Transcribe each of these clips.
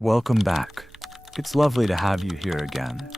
Welcome back. It's lovely to have you here again.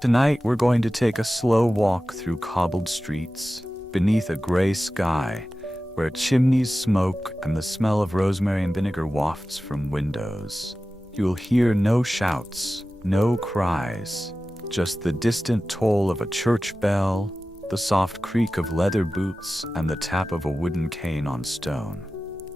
Tonight we're going to take a slow walk through cobbled streets, beneath a gray sky, where chimneys smoke and the smell of rosemary and vinegar wafts from windows. You'll hear no shouts, no cries, just the distant toll of a church bell, the soft creak of leather boots, and the tap of a wooden cane on stone.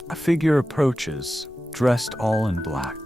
A figure approaches, dressed all in black.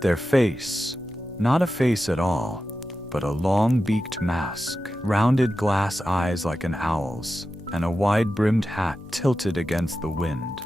Their face, not a face at all, but a long beaked mask, rounded glass eyes like an owl's, and a wide-brimmed hat tilted against the wind.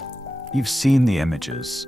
You've seen the images.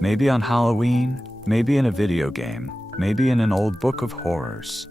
Maybe on Halloween, maybe in a video game, maybe in an old book of horrors.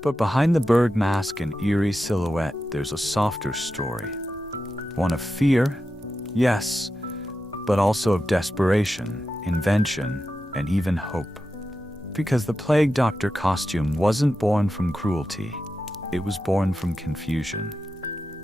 But behind the bird mask and eerie silhouette, there's a softer story. One of fear, yes, but also of desperation, invention, and even hope. Because the plague doctor costume wasn't born from cruelty, it was born from confusion.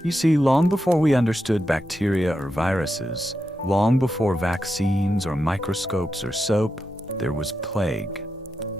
You see, long before we understood bacteria or viruses, long before vaccines or microscopes or soap, there was plague.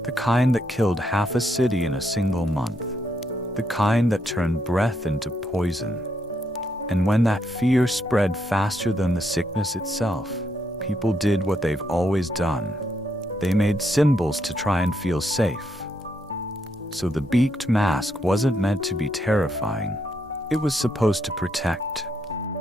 The kind that killed half a city in a single month. The kind that turned breath into poison. And when that fear spread faster than the sickness itself, people did what they've always done. They made symbols to try and feel safe. So the beaked mask wasn't meant to be terrifying. It was supposed to protect.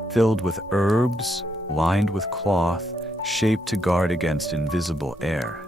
Filled with herbs, lined with cloth, shaped to guard against invisible air.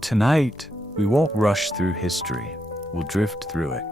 Tonight, we won't rush through history. We'll drift through it.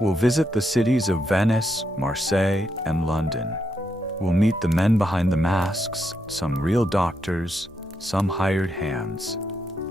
We'll visit the cities of Venice, Marseille, and London. We'll meet the men behind the masks, some real doctors, some hired hands.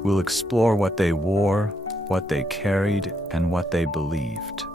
We'll explore what they wore, what they carried, and what they believed.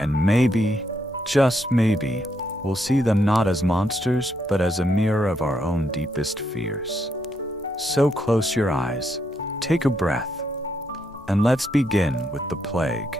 And maybe, just maybe, we'll see them not as monsters, but as a mirror of our own deepest fears. So close your eyes, take a breath, and let's begin with the plague.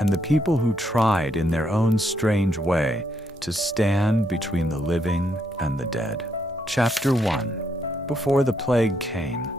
And the people who tried in their own strange way to stand between the living and the dead. Chapter 1. Before the plague came.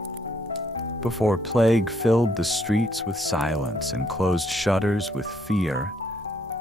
Before plague filled the streets with silence and closed shutters with fear,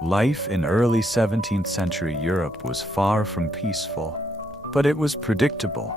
life in early 17th century Europe was far from peaceful. But it was predictable.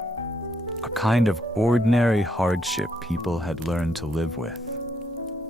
A kind of ordinary hardship people had learned to live with.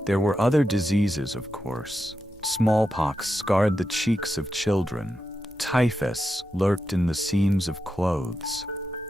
There were other diseases, of course. Smallpox scarred the cheeks of children. Typhus lurked in the seams of clothes.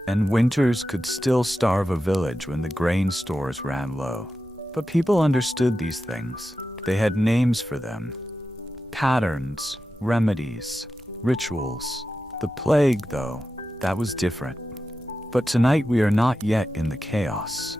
And winters could still starve a village when the grain stores ran low. But people understood these things. They had names for them. Patterns, remedies, rituals. The plague, though, that was different. But tonight we are not yet in the chaos.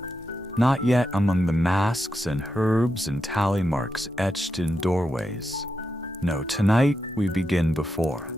Not yet among the masks and herbs and tally marks etched in doorways. No, tonight we begin before.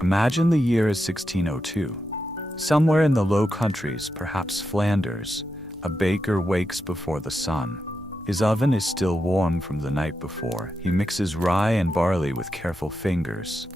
Imagine the year is 1602. Somewhere in the Low Countries, perhaps Flanders, a baker wakes before the sun. His oven is still warm from the night before. He mixes rye and barley with careful fingers.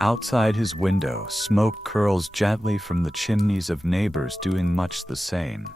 Outside his window, smoke curls gently from the chimneys of neighbors doing much the same.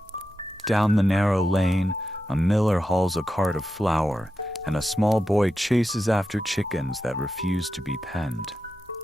Down the narrow lane, a miller hauls a cart of flour, and a small boy chases after chickens that refuse to be penned.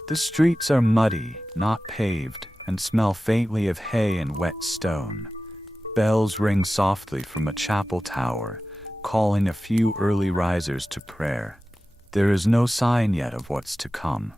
The streets are muddy, not paved, and smell faintly of hay and wet stone. Bells ring softly from a chapel tower, calling a few early risers to prayer. There is no sign yet of what's to come.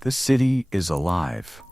The city is alive.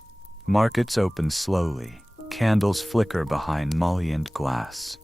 Markets open slowly. Candles flicker behind mullioned glass.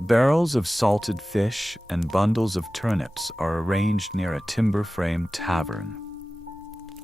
Barrels of salted fish and bundles of turnips are arranged near a timber-framed tavern.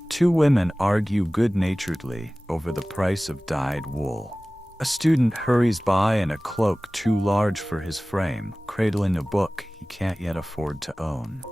Two women argue good-naturedly over the price of dyed wool. A student hurries by in a cloak too large for his frame, cradling a book he can't yet afford to own.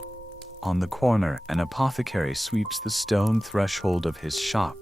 On the corner, an apothecary sweeps the stone threshold of his shop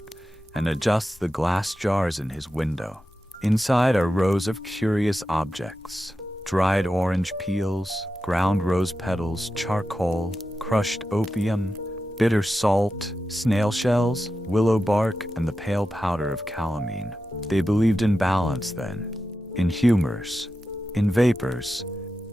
and adjusts the glass jars in his window. Inside are rows of curious objects. Dried orange peels, ground rose petals, charcoal, crushed opium, bitter salt, snail shells, willow bark, and the pale powder of calamine. They believed in balance then, in humors. in vapors,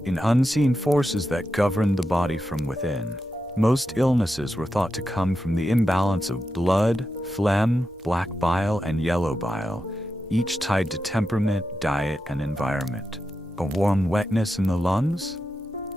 in unseen forces that governed the body from within. Most illnesses were thought to come from the imbalance of blood, phlegm, black bile, and yellow bile, each tied to temperament, diet, and environment. A warm wetness in the lungs?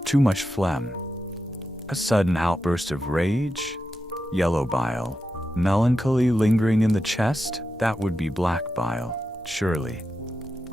Too much phlegm. A sudden outburst of rage? Yellow bile. Melancholy lingering in the chest? That would be black bile, surely.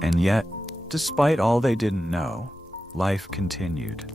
And yet, despite all they didn't know, life continued.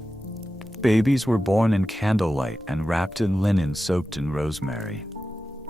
Babies were born in candlelight and wrapped in linen soaked in rosemary.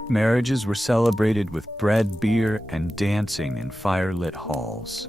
Marriages were celebrated with bread, beer, and dancing in fire-lit halls.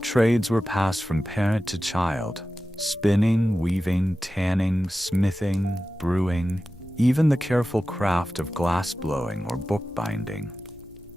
Trades were passed from parent to child: spinning, weaving, tanning, smithing, brewing, even the careful craft of glass blowing or bookbinding.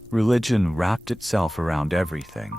Religion wrapped itself around everything,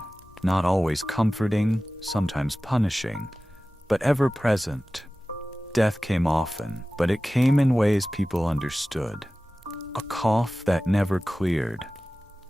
not always comforting, sometimes punishing, but ever present. Death came often, but it came in ways people understood. A cough that never cleared.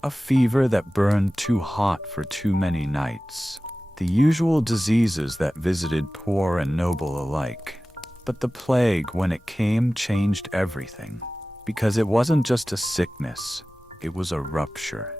A fever that burned too hot for too many nights. The usual diseases that visited poor and noble alike. But the plague, when it came, changed everything. Because it wasn't just a sickness, it was a rupture.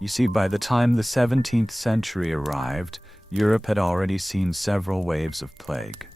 You see, by the time the 17th century arrived, Europe had already seen several waves of plague.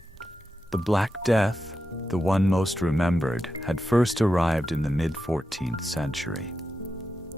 The Black Death, the one most remembered, had first arrived in the mid-14th century.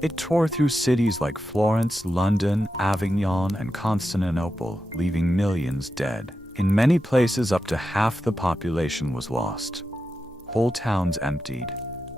It tore through cities like Florence, London, Avignon, and Constantinople, leaving millions dead. In many places, up to half the population was lost. Whole towns emptied.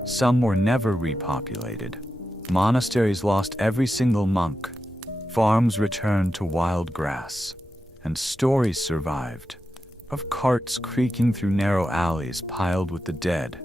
Some were never repopulated. Monasteries lost every single monk. Farms returned to wild grass. And stories survived. Of carts creaking through narrow alleys piled with the dead.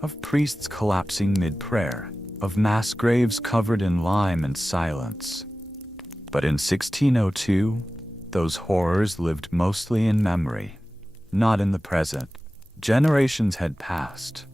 Of priests collapsing mid-prayer. Of mass graves covered in lime and silence. But in 1602, those horrors lived mostly in memory, not in the present. Generations had passed,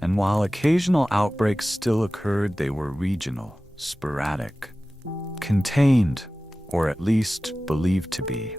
and while occasional outbreaks still occurred, they were regional, sporadic, contained, or at least believed to be.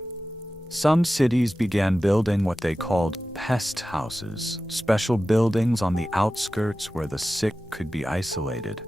Some cities began building what they called pest houses, special buildings on the outskirts where the sick could be isolated.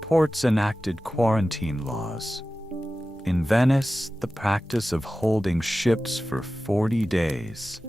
Ports enacted quarantine laws. In Venice, the practice of holding ships for 40 days,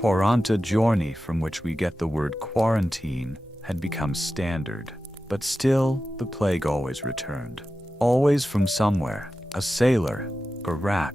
40 giorni, from which we get the word quarantine, had become standard. But still, the plague always returned. Always from somewhere: a sailor, a rat,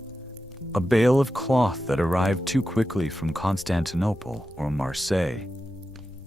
a bale of cloth that arrived too quickly from Constantinople or Marseille.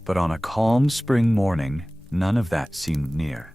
But on a calm spring morning, none of that seemed near.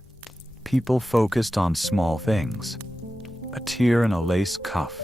People focused on small things: a tear in a lace cuff,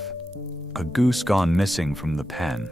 a goose gone missing from the pen,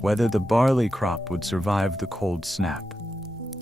whether the barley crop would survive the cold snap,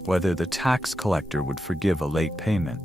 whether the tax collector would forgive a late payment.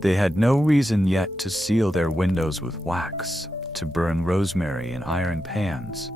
They had no reason yet to seal their windows with wax, to burn rosemary in iron pans,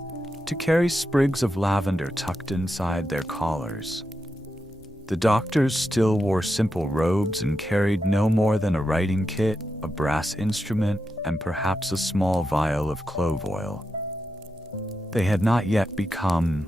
to carry sprigs of lavender tucked inside their collars. The doctors still wore simple robes and carried no more than a writing kit, a brass instrument, and perhaps a small vial of clove oil. They had not yet become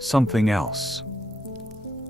something else.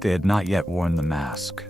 They had not yet worn the mask.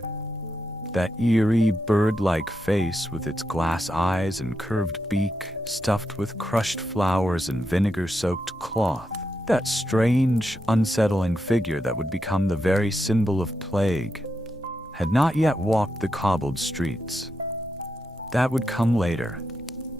That eerie, bird-like face with its glass eyes and curved beak, stuffed with crushed flowers and vinegar-soaked cloth. That strange, unsettling figure that would become the very symbol of plague, had not yet walked the cobbled streets. That would come later,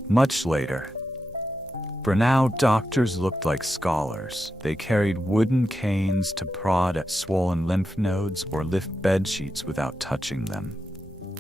much later. For now, doctors looked like scholars. They carried wooden canes to prod at swollen lymph nodes or lift bedsheets without touching them.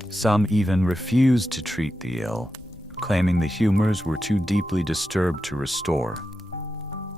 Some even refused to treat the ill, claiming the humors were too deeply disturbed to restore.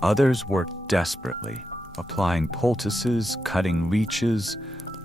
Others worked desperately, applying poultices, cutting leeches,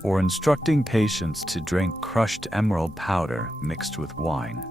or instructing patients to drink crushed emerald powder mixed with wine.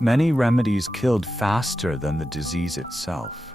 Many remedies killed faster than the disease itself.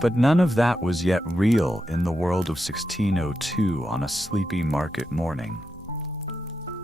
But none of that was yet real in the world of 1602 on a sleepy market morning.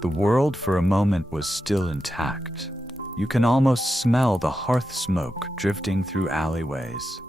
The world for a moment was still intact. You can almost smell the hearth smoke drifting through alleyways.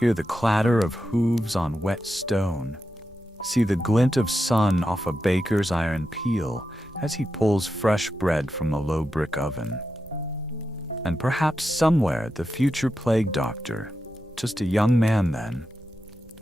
Hear the clatter of hooves on wet stone. See the glint of sun off a baker's iron peel as he pulls fresh bread from a low brick oven. And perhaps somewhere the future plague doctor, just a young man then,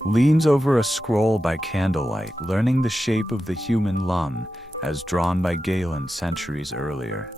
leans over a scroll by candlelight, learning the shape of the human lung as drawn by Galen centuries earlier.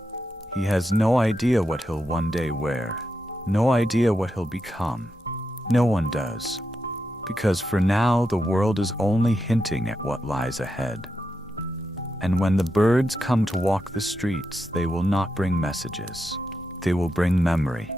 He has no idea what he'll one day wear, no idea what he'll become. No one does, because for now the world is only hinting at what lies ahead. And when the birds come to walk the streets, they will not bring messages. They will bring memory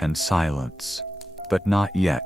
and silence, but not yet,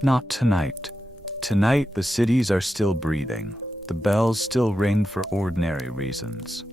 not tonight. Tonight the cities are still breathing, the bells still ring for ordinary reasons.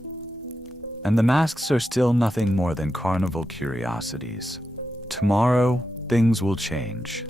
And the masks are still nothing more than carnival curiosities. Tomorrow, things will change.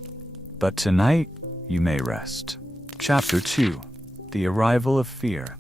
But tonight, you may rest. Chapter 2. The Arrival of Fear.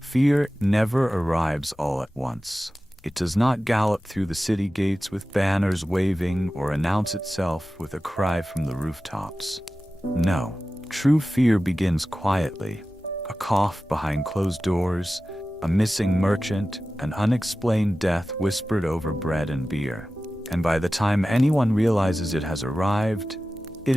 Fear never arrives all at once. It does not gallop through the city gates with banners waving or announce itself with a cry from the rooftops. No, true fear begins quietly. A cough behind closed doors, a missing merchant, an unexplained death whispered over bread and beer. And by the time anyone realizes it has arrived, it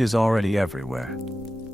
is already everywhere.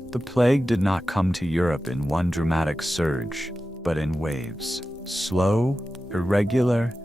The plague did not come to Europe in one dramatic surge, but in waves. Slow, irregular,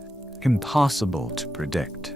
impossible to predict.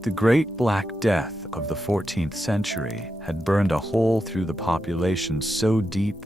The Great Black Death of the 14th century had burned a hole through the population so deep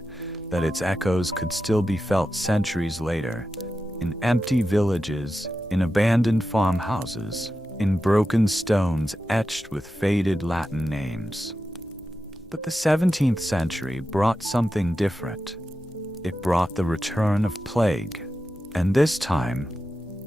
that its echoes could still be felt centuries later, in empty villages, in abandoned farmhouses, in broken stones etched with faded Latin names. But the 17th century brought something different. It brought the return of plague, and this time,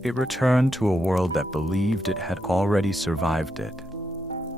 it returned to a world that believed it had already survived it.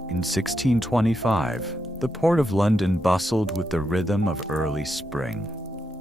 In 1625, the port of London bustled with the rhythm of early spring.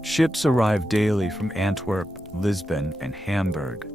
Ships arrived daily from Antwerp, Lisbon, and Hamburg,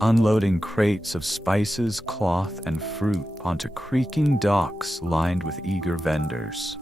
unloading crates of spices, cloth, and fruit onto creaking docks lined with eager vendors.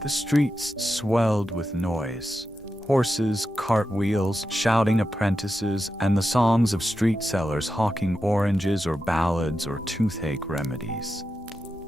The streets swelled with noise. Horses, cartwheels, shouting apprentices, and the songs of street sellers hawking oranges or ballads or toothache remedies.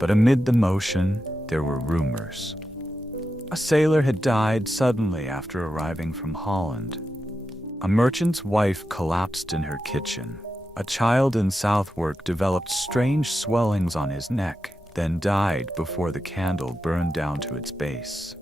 But amid the motion, there were rumors. A sailor had died suddenly after arriving from Holland. A merchant's wife collapsed in her kitchen. A child in Southwark developed strange swellings on his neck, then died before the candle burned down to its base.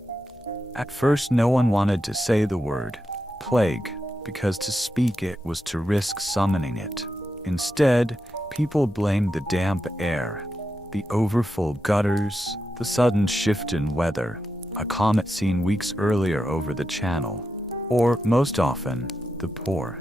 At first, no one wanted to say the word plague, because to speak it was to risk summoning it. Instead, people blamed the damp air, the overfull gutters, the sudden shift in weather, a comet seen weeks earlier over the channel, or, most often, the poor.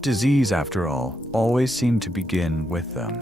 Disease, after all, always seemed to begin with them.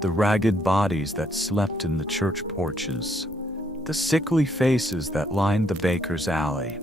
The ragged bodies that slept in the church porches, the sickly faces that lined the baker's alley.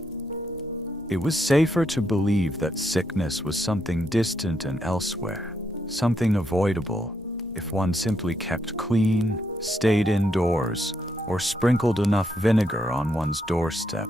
It was safer to believe that sickness was something distant and elsewhere, something avoidable, if one simply kept clean, stayed indoors, or sprinkled enough vinegar on one's doorstep.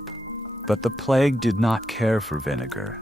But the plague did not care for vinegar,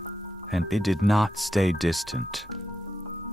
and it did not stay distant.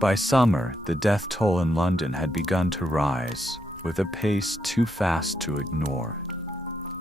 By summer, the death toll in London had begun to rise, with a pace too fast to ignore.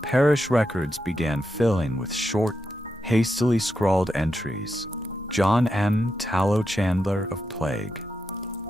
Parish records began filling with short, hastily scrawled entries. John M. Tallow Chandler of plague.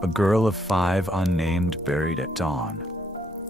A girl of 5 unnamed buried at dawn.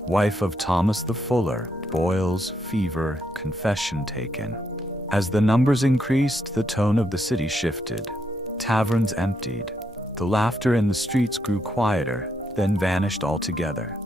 Wife of Thomas the Fuller, boils, fever, confession taken. As the numbers increased, the tone of the city shifted. Taverns emptied. The laughter in the streets grew quieter, then vanished altogether.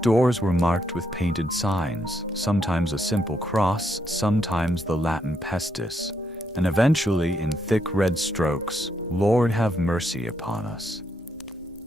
Doors were marked with painted signs, sometimes a simple cross, sometimes the Latin pestis, and eventually in thick red strokes, "Lord have mercy upon us."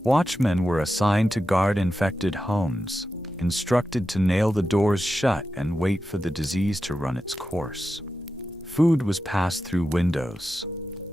Watchmen were assigned to guard infected homes, instructed to nail the doors shut and wait for the disease to run its course. Food was passed through windows.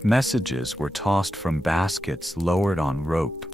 Messages were tossed from baskets lowered on rope.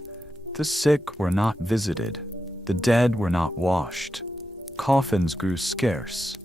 The sick were not visited. The dead were not washed. Coffins grew scarce.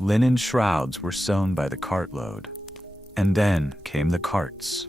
Linen shrouds were sewn by the cartload. And then came the carts.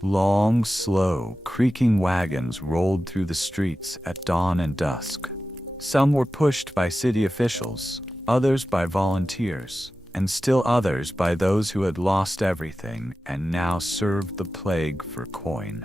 Long, slow, creaking wagons rolled through the streets at dawn and dusk. Some were pushed by city officials, others by volunteers, and still others by those who had lost everything and now served the plague for coin.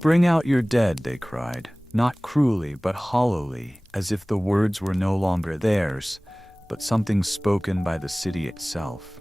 "Bring out your dead," they cried, not cruelly but hollowly, as if the words were no longer theirs, but something spoken by the city itself.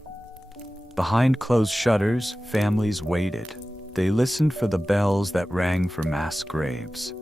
Behind closed shutters, families waited. They listened for the bells that rang for mass graves.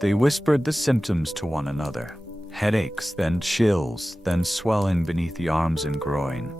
They whispered the symptoms to one another. Headaches, then chills, then swelling beneath the arms and groin.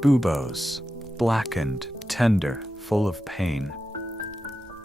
Buboes, blackened, tender, full of pain.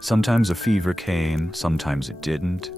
Sometimes a fever came, sometimes it didn't.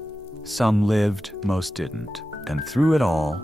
Some lived, most didn't. And through it all,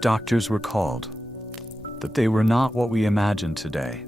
doctors were called. But they were not what we imagine today.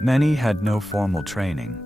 Many had no formal training.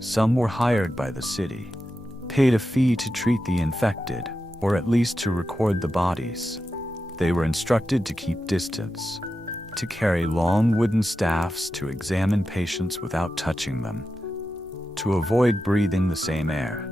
Some were hired by the city, paid a fee to treat the infected, or at least to record the bodies. They were instructed to keep distance, to carry long wooden staffs to examine patients without touching them, to avoid breathing the same air.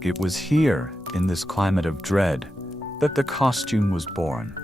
It was here, in this climate of dread, that the costume was born.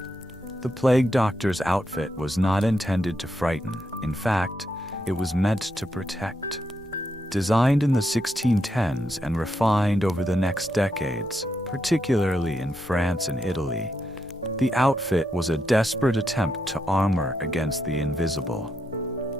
The plague doctor's outfit was not intended to frighten. In fact, it was meant to protect. Designed in the 1610s and refined over the next decades, particularly in France and Italy, the outfit was a desperate attempt to armor against the invisible.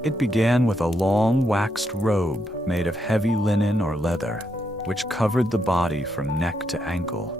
It began with a long waxed robe made of heavy linen or leather, which covered the body from neck to ankle.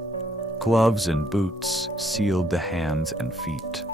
Gloves and boots sealed the hands and feet.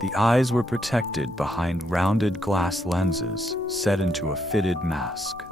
The eyes were protected behind rounded glass lenses set into a fitted mask.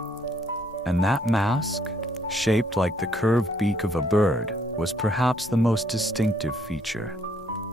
And that mask, shaped like the curved beak of a bird, was perhaps the most distinctive feature.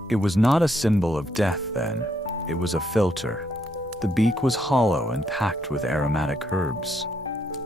It was not a symbol of death then, it was a filter. The beak was hollow and packed with aromatic herbs.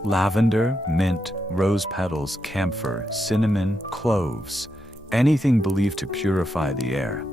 Lavender, mint, rose petals, camphor, cinnamon, cloves, anything believed to purify the air.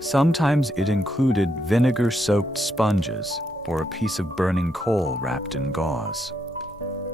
Sometimes it included vinegar-soaked sponges or a piece of burning coal wrapped in gauze.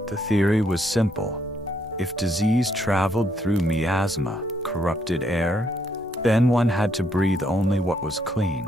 The theory was simple. If disease traveled through miasma, corrupted air, then one had to breathe only what was clean.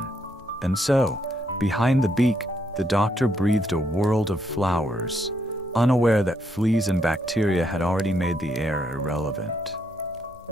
And so, behind the beak, the doctor breathed a world of flowers, unaware that fleas and bacteria had already made the air irrelevant.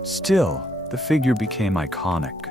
Still, the figure became iconic.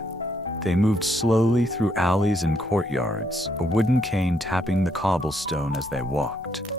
They moved slowly through alleys and courtyards, a wooden cane tapping the cobblestone as they walked.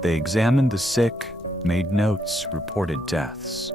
They examined the sick, made notes, reported deaths.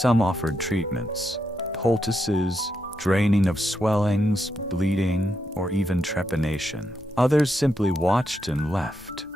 Some offered treatments, poultices, draining of swellings, bleeding, or even trepanation. Others simply watched and left.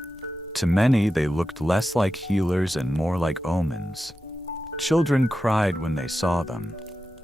To many, they looked less like healers and more like omens. Children cried when they saw them.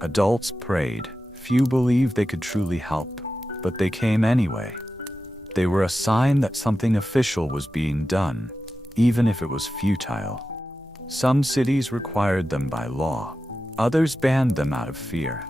Adults prayed. Few believed they could truly help, but they came anyway. They were a sign that something official was being done, even if it was futile. Some cities required them by law. Others banned them out of fear.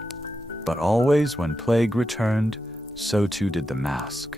But always when plague returned, so too did the mask.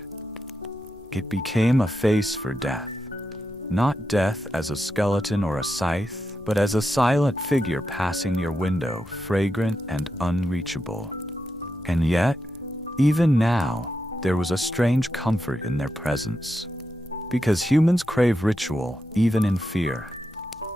It became a face for death. Not death as a skeleton or a scythe, but as a silent figure passing your window, fragrant and unreachable. And yet, even now, there was a strange comfort in their presence. Because humans crave ritual, even in fear.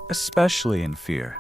Especially in fear.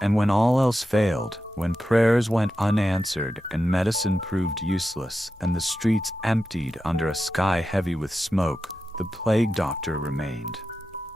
And when all else failed, when prayers went unanswered and medicine proved useless, and the streets emptied under a sky heavy with smoke, the plague doctor remained.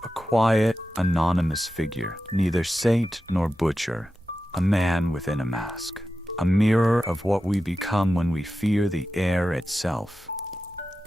A quiet, anonymous figure, neither saint nor butcher, a man within a mask. A mirror of what we become when we fear the air itself.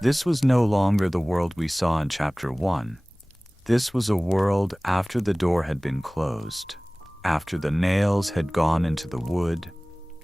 This was no longer the world we saw in Chapter 1. This was a world after the door had been closed, after the nails had gone into the wood,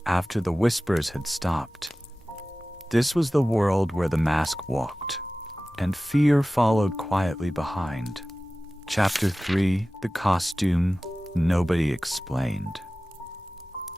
after the whispers had stopped. This was the world where the mask walked, and fear followed quietly behind. Chapter 3, The Costume, Nobody Explained.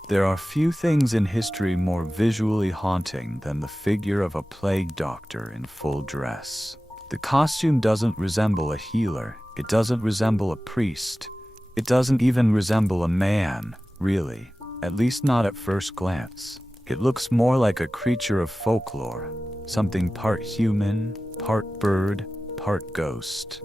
There are few things in history more visually haunting than the figure of a plague doctor in full dress. The costume doesn't resemble a healer, it doesn't resemble a priest, it doesn't even resemble a man, really, at least not at first glance. It looks more like a creature of folklore, something part human, part bird, part ghost.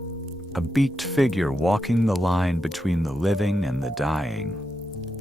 A beaked figure walking the line between the living and the dying.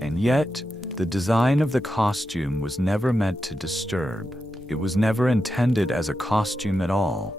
And yet, the design of the costume was never meant to disturb. It was never intended as a costume at all.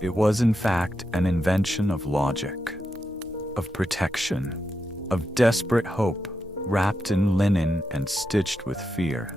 It was in fact an invention of logic, of protection, of desperate hope, wrapped in linen and stitched with fear.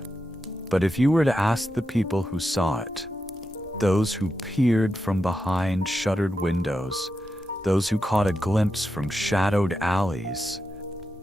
But if you were to ask the people who saw it, those who peered from behind shuttered windows, those who caught a glimpse from shadowed alleys,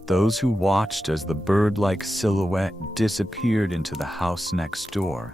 those who watched as the bird-like silhouette disappeared into the house next door,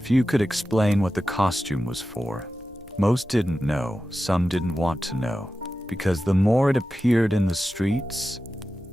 few could explain what the costume was for. Most didn't know, some didn't want to know, because the more it appeared in the streets,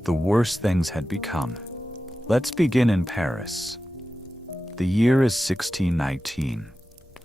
the worse things had become. Let's begin in Paris. The year is 1619.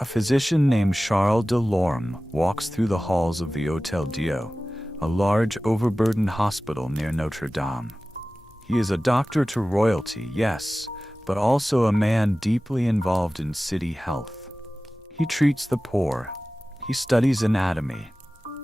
A physician named Charles Delorme walks through the halls of the Hôtel Dieu, a large overburdened hospital near Notre Dame. He is a doctor to royalty, yes, but also a man deeply involved in city health. He treats the poor, he studies anatomy,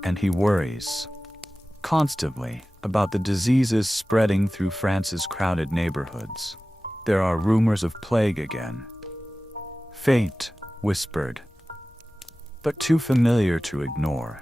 and he worries constantly about the diseases spreading through France's crowded neighborhoods. There are rumors of plague again. Faint, whispered, but too familiar to ignore.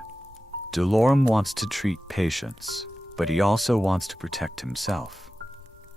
Delorme wants to treat patients, but he also wants to protect himself.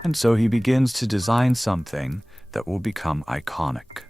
And so he begins to design something that will become iconic.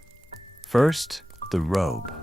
First, the robe.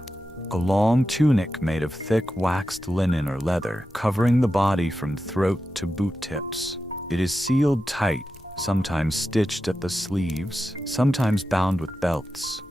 A long tunic made of thick waxed linen or leather, covering the body from throat to boot tips. It is sealed tight, sometimes stitched at the sleeves, sometimes bound with belts.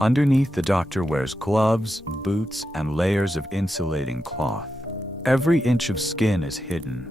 Underneath, the doctor wears gloves, boots, and layers of insulating cloth. Every inch of skin is hidden.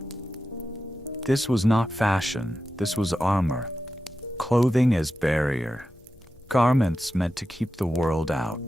This was not fashion, this was armor. Clothing as barrier. Garments meant to keep the world out.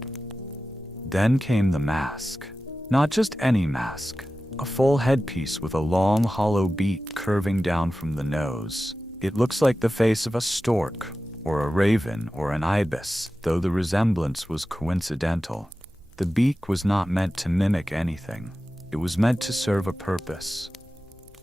Then came the mask. Not just any mask. A full headpiece with a long hollow beak curving down from the nose. It looks like the face of a stork, or a raven, or an ibis, though the resemblance was coincidental. The beak was not meant to mimic anything. It was meant to serve a purpose.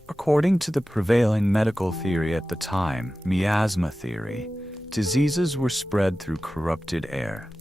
According to the prevailing medical theory at the time, miasma theory, diseases were spread through corrupted air.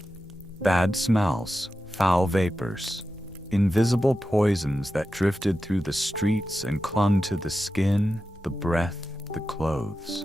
Bad smells, foul vapors, invisible poisons that drifted through the streets and clung to the skin, the breath, the clothes.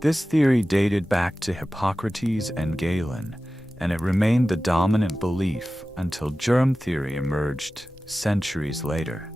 This theory dated back to Hippocrates and Galen, and it remained the dominant belief until germ theory emerged centuries later.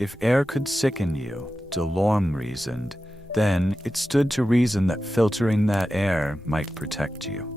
If air could sicken you, Delorme reasoned, then it stood to reason that filtering that air might protect you.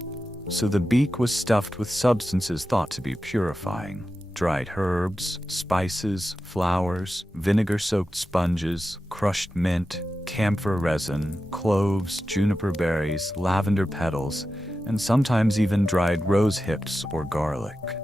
So the beak was stuffed with substances thought to be purifying. Dried herbs, spices, flowers, vinegar-soaked sponges, crushed mint, camphor resin, cloves, juniper berries, lavender petals, and sometimes even dried rose hips or garlic.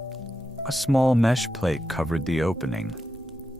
A small mesh plate covered the opening.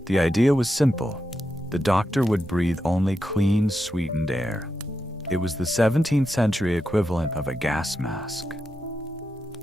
The idea was simple. The doctor would breathe only clean, sweetened air. It was the 17th century equivalent of a gas mask.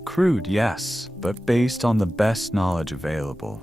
Crude, yes, but based on the best knowledge available.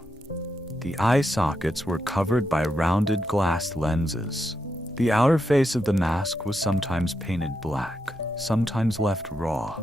The eye sockets were covered by rounded glass lenses. The outer face of the mask was sometimes painted black, sometimes left raw.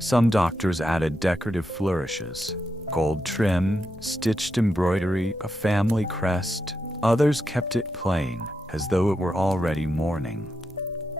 Some doctors added decorative flourishes, gold trim, stitched embroidery, a family crest. Others kept it plain, as though it were already morning.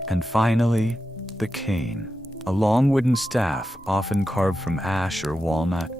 And finally, the cane. A long wooden staff, often carved from ash or walnut,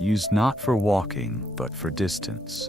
used not for walking, but for distance.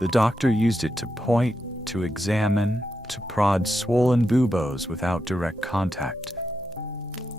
The doctor used it to point, to examine, to prod swollen buboes without direct contact.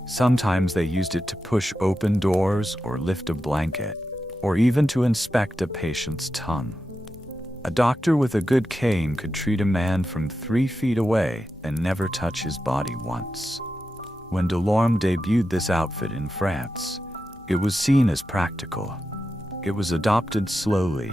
Sometimes they used it to push open doors or lift a blanket, or even to inspect a patient's tongue. A doctor with a good cane could treat a man from 3 feet away and never touch his body once. When Delorme debuted this outfit in France, it was seen as practical. It was adopted slowly,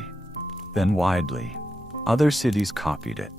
then widely. Other cities copied it.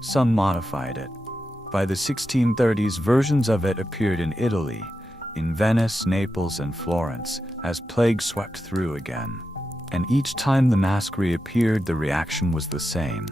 Some modified it. By the 1630s, versions of it appeared in Italy, in Venice, Naples, and Florence, as plague swept through again. And each time the mask reappeared, the reaction was the same: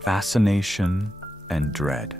fascination and dread.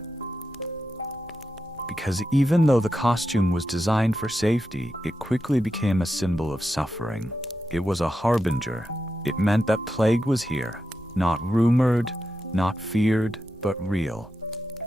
Because even though the costume was designed for safety, it quickly became a symbol of suffering. It was a harbinger. It meant that plague was here, not rumored, not feared, but real,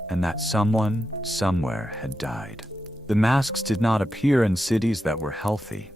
and that someone, somewhere, had died. The masks did not appear in cities that were healthy.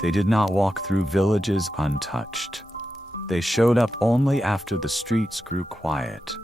They did not walk through villages untouched. They showed up only after the streets grew quiet,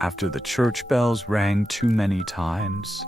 after the church bells rang too many times,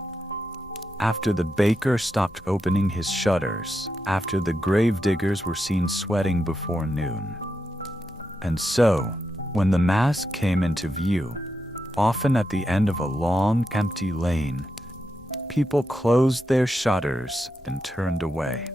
after the baker stopped opening his shutters, after the grave diggers were seen sweating before noon. And so, when the mask came into view, often at the end of a long, empty lane, people closed their shutters and turned away.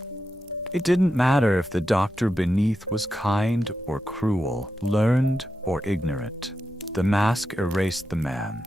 It didn't matter if the doctor beneath was kind or cruel, learned or ignorant. The mask erased the man.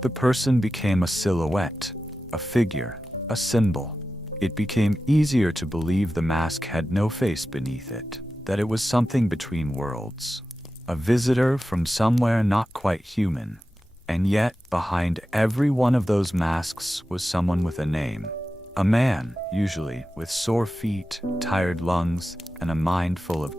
The person became a silhouette, a figure, a symbol. It became easier to believe the mask had no face beneath it, that it was something between worlds, a visitor from somewhere not quite human. And yet, behind every one of those masks was someone with a name. A man, usually, with sore feet, tired lungs, and a mind full of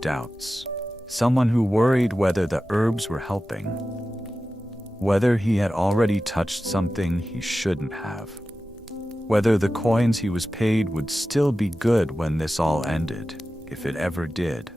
doubts. Someone who worried whether the herbs were helping, whether he had already touched something he shouldn't have, whether the coins he was paid would still be good when this all ended, if it ever did.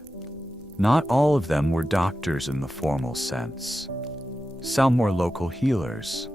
Not all of them were doctors in the formal sense. Some were local healers.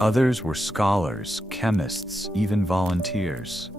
Others were scholars, chemists, even volunteers.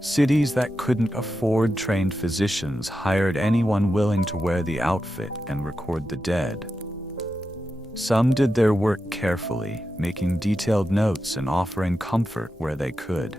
Cities that couldn't afford trained physicians hired anyone willing to wear the outfit and record the dead. Some did their work carefully, making detailed notes and offering comfort where they could.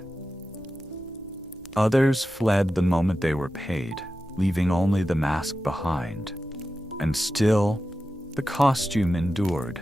Others fled the moment they were paid, leaving only the mask behind. And still, the costume endured.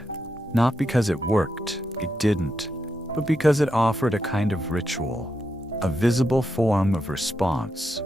Not because it worked, it didn't, but because it offered a kind of ritual, a visible form of response.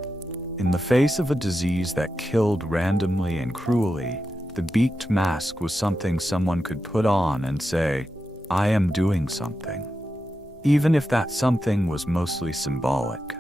In the face of a disease that killed randomly and cruelly, the beaked mask was something someone could put on and say, "I am doing something," even if that something was mostly symbolic.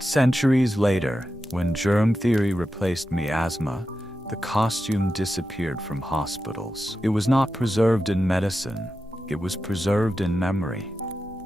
Centuries later, when germ theory replaced miasma, the costume disappeared from hospitals. It was not preserved in medicine, it was preserved in memory.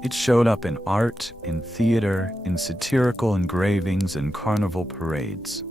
It showed up in art, in theater, in satirical engravings and carnival parades.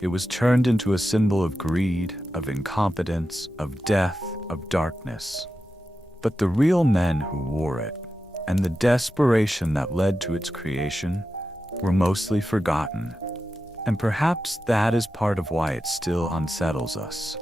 It was turned into a symbol of greed, of incompetence, of death, of darkness. But the real men who wore it, and the desperation that led to its creation, were mostly forgotten. And perhaps that is part of why it still unsettles us.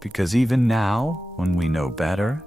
Because even now, when we know better,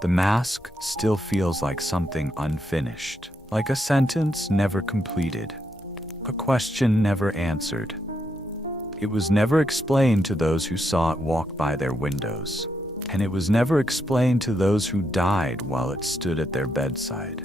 the mask still feels like something unfinished, like a sentence never completed, a question never answered. It was never explained to those who saw it walk by their windows, and it was never explained to those who died while it stood at their bedside.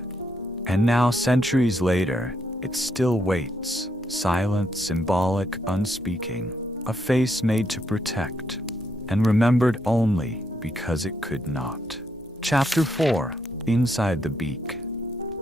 And now, centuries later, it still waits. Silent, symbolic, unspeaking, a face made to protect, and remembered only because it could not. Chapter 4. Inside the beak.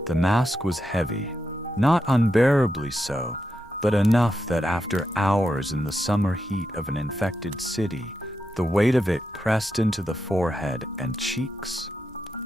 The mask was heavy, not unbearably so, but enough that after hours in the summer heat of an infected city, the weight of it pressed into the forehead and cheeks.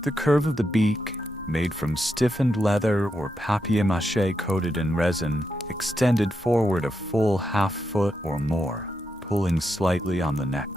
The curve of the beak, made from stiffened leather or papier-mâché coated in resin, extended forward a full half-foot or more, pulling slightly on the neck.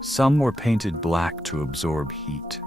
Some were painted black to absorb heat.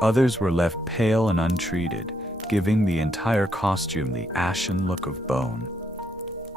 Others were left pale and untreated, giving the entire costume the ashen look of bone.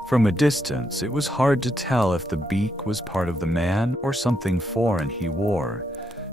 From a distance, it was hard to tell if the beak was part of the man or something foreign he wore,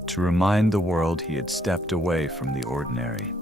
to remind the world he had stepped away from the ordinary.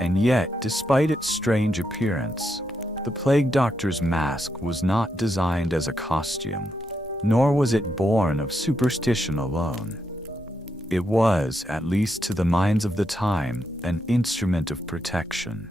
And yet, despite its strange appearance, the plague doctor's mask was not designed as a costume, nor was it born of superstition alone. It was, at least to the minds of the time, an instrument of protection,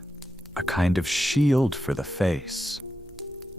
a kind of shield for the face,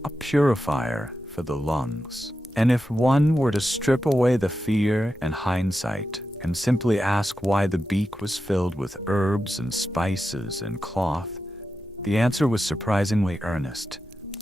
a purifier for the lungs. And if one were to strip away the fear and hindsight and simply ask why the beak was filled with herbs and spices and cloth, the answer was surprisingly earnest.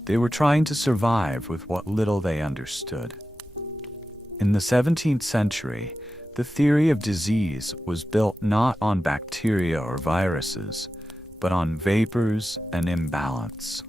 They were trying to survive with what little they understood. In the 17th century, the theory of disease was built not on bacteria or viruses, but on vapors and imbalance.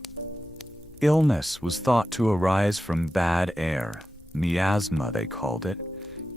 Illness was thought to arise from bad air, miasma they called it,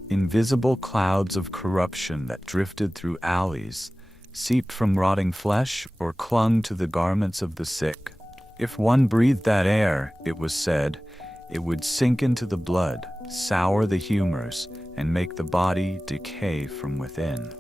invisible clouds of corruption that drifted through alleys, seeped from rotting flesh, or clung to the garments of the sick. If one breathed that air, it was said, it would sink into the blood, sour the humors, and make the body decay from within.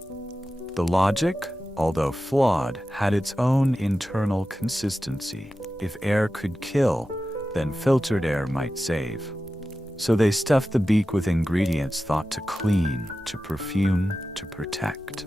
The logic, although flawed, had its own internal consistency. If air could kill, then filtered air might save. So they stuffed the beak with ingredients thought to clean, to perfume, to protect.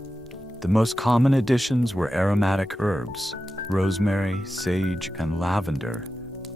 The most common additions were aromatic herbs, rosemary, sage, and lavender,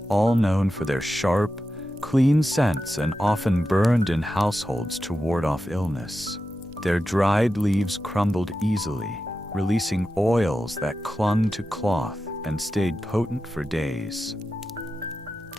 all known for their sharp, clean scents and often burned in households to ward off illness. Their dried leaves crumbled easily, releasing oils that clung to cloth and stayed potent for days.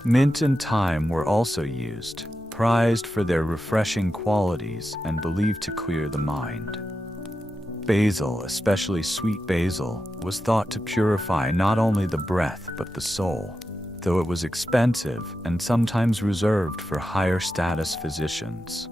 Mint and thyme were also used, prized for their refreshing qualities and believed to clear the mind. Basil, especially sweet basil, was thought to purify not only the breath but the soul, though it was expensive and sometimes reserved for higher status physicians.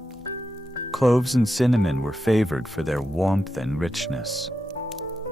Cloves and cinnamon were favored for their warmth and richness.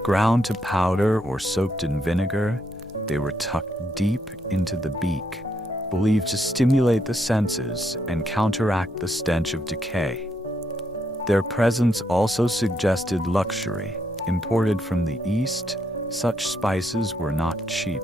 Ground to powder or soaked in vinegar, they were tucked deep into the beak, believed to stimulate the senses and counteract the stench of decay. Their presence also suggested luxury. Imported from the East, such spices were not cheap.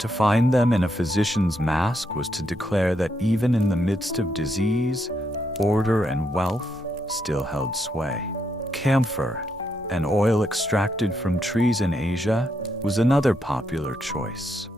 To find them in a physician's mask was to declare that even in the midst of disease, order and wealth still held sway. Camphor, an oil extracted from trees in Asia, was another popular choice.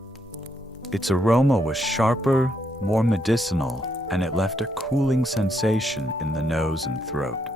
Its aroma was sharper, more medicinal, and it left a cooling sensation in the nose and throat.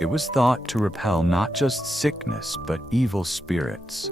It was thought to repel not just sickness but evil spirits,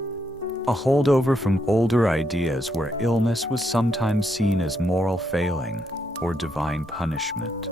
a holdover from older ideas where illness was sometimes seen as moral failing or divine punishment.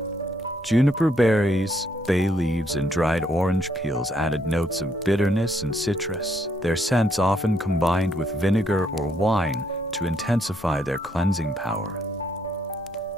Juniper berries, bay leaves, and dried orange peels added notes of bitterness and citrus, their scents often combined with vinegar or wine to intensify their cleansing power.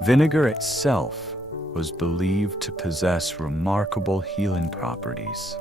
Vinegar itself was believed to possess remarkable healing properties.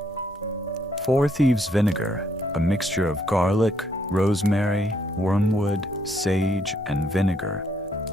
Four Thieves vinegar, a mixture of garlic, rosemary, wormwood, sage, and vinegar,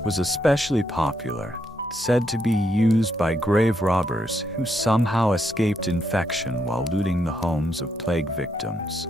was especially popular, said to be used by grave robbers who somehow escaped infection while looting the homes of plague victims.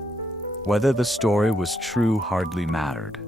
Whether the story was true hardly mattered.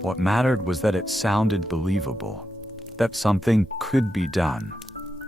What mattered was that it sounded believable, that something could be done,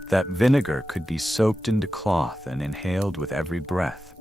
that vinegar could be soaked into cloth and inhaled with every breath,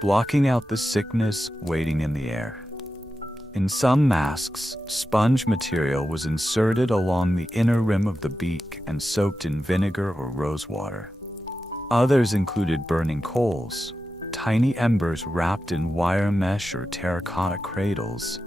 blocking out the sickness waiting in the air. In some masks, sponge material was inserted along the inner rim of the beak and soaked in vinegar or rosewater. Others included burning coals, tiny embers wrapped in wire mesh or terracotta cradles,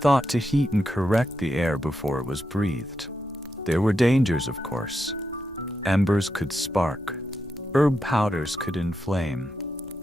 thought to heat and correct the air before it was breathed. There were dangers, of course. Embers could spark. Herb powders could inflame.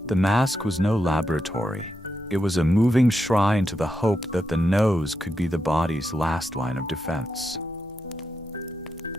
The mask was no laboratory. It was a moving shrine to the hope that the nose could be the body's last line of defense.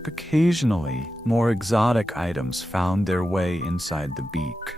Occasionally, more exotic items found their way inside the beak.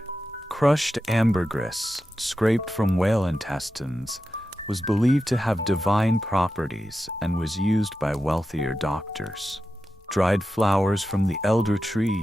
Crushed ambergris, scraped from whale intestines, was believed to have divine properties and was used by wealthier doctors. Dried flowers from the elder tree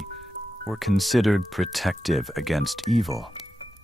were considered protective against evil.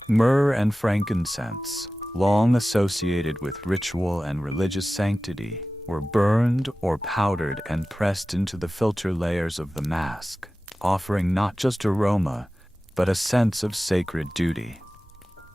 Myrrh and frankincense, long associated with ritual and religious sanctity, were burned or powdered and pressed into the filter layers of the mask, offering not just aroma, but a sense of sacred duty.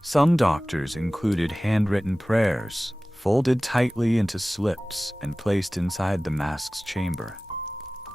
Some doctors included handwritten prayers, folded tightly into slips and placed inside the mask's chamber.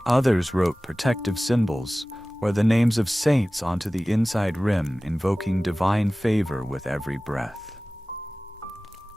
Others wrote protective symbols or the names of saints onto the inside rim, invoking divine favor with every breath.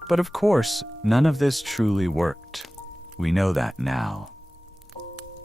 But of course, none of this truly worked. We know that now.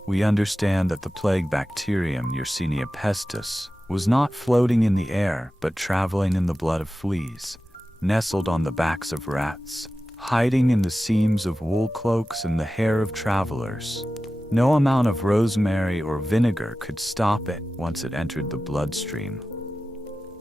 We understand that the plague bacterium Yersinia pestis was not floating in the air, but traveling in the blood of fleas, nestled on the backs of rats, hiding in the seams of wool cloaks and the hair of travelers. No amount of rosemary or vinegar could stop it once it entered the bloodstream.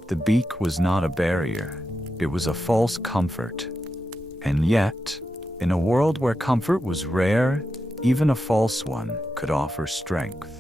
The beak was not a barrier, it was a false comfort. And yet, in a world where comfort was rare, even a false one could offer strength.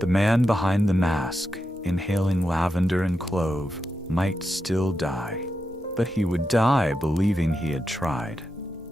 The man behind the mask, inhaling lavender and clove, might still die. But he would die believing he had tried.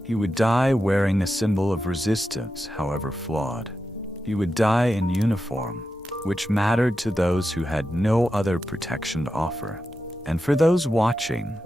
He would die wearing a symbol of resistance, however flawed. He would die in uniform, which mattered to those who had no other protection to offer. And for those watching,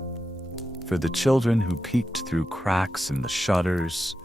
for the children who peeked through cracks in the shutters,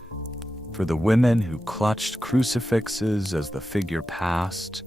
for the women who clutched crucifixes as the figure passed,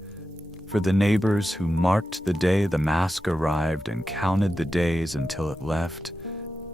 for the neighbors who marked the day the mask arrived and counted the days until it left,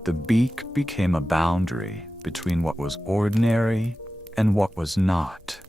the beak became a boundary between what was ordinary and what was not.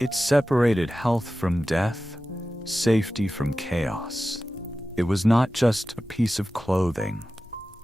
It separated health from death, safety from chaos. It was not just a piece of clothing.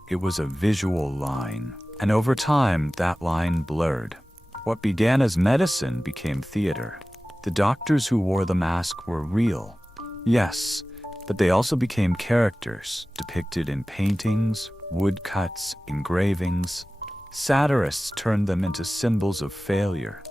It was a visual line, and over time that line blurred. What began as medicine became theater. The doctors who wore the mask were real, yes, but they also became characters depicted in paintings, woodcuts, engravings. Satirists turned them into symbols of failure.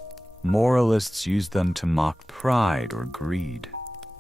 Moralists used them to mock pride or greed.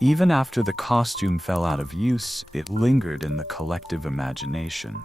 Even after the costume fell out of use, it lingered in the collective imagination.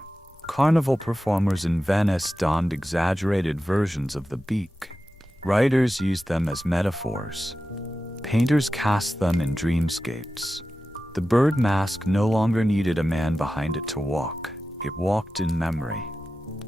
Carnival performers in Venice donned exaggerated versions of the beak. Writers used them as metaphors. Painters cast them in dreamscapes. The bird mask no longer needed a man behind it to walk. It walked in memory.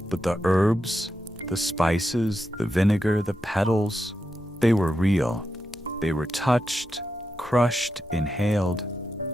But the herbs, the spices, the vinegar, the petals, they were real. They were touched, crushed, inhaled.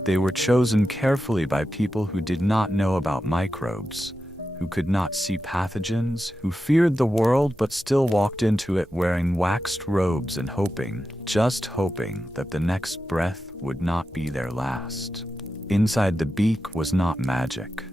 They were chosen carefully by people who did not know about microbes, who could not see pathogens, who feared the world but still walked into it wearing waxed robes and hoping, just hoping, that the next breath would not be their last. Inside the beak was not magic,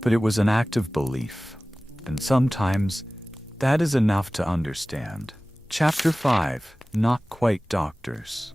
but it was an act of belief. And sometimes, that is enough to understand. Chapter 5. Not Quite Doctors.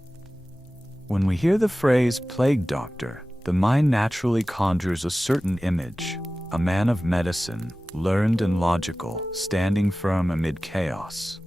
When we hear the phrase plague doctor, the mind naturally conjures a certain image. A man of medicine, learned and logical, standing firm amid chaos.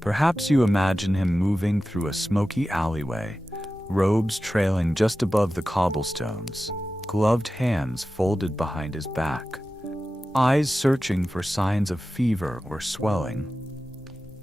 Perhaps you imagine him moving through a smoky alleyway, robes trailing just above the cobblestones, gloved hands folded behind his back, eyes searching for signs of fever or swelling.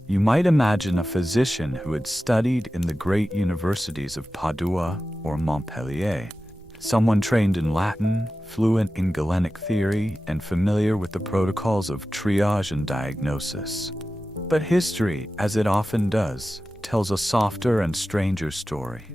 You might imagine a physician who had studied in the great universities of Padua or Montpellier, someone trained in Latin, fluent in Galenic theory, and familiar with the protocols of triage and diagnosis. But history, as it often does, tells a softer and stranger story.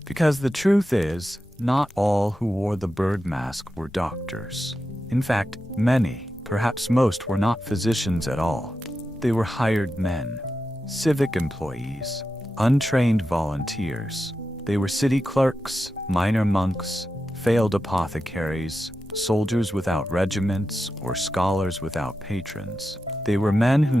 Because the truth is, not all who wore the bird mask were doctors. In fact, many, perhaps most, were not physicians at all. They were hired men, civic employees, untrained volunteers. They were city clerks, minor monks, failed apothecaries, soldiers without regiments, or scholars without patrons. They were men who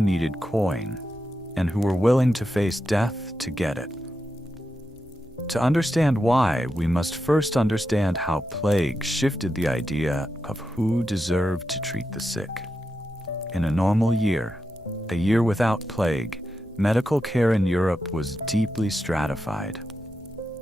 needed coin, and who were willing to face death to get it. To understand why, we must first understand how plague shifted the idea of who deserved to treat the sick. In a normal year, a year without plague, medical care in Europe was deeply stratified.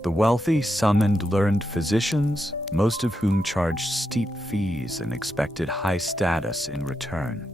The wealthy summoned learned physicians, most of whom charged steep fees and expected high status in return.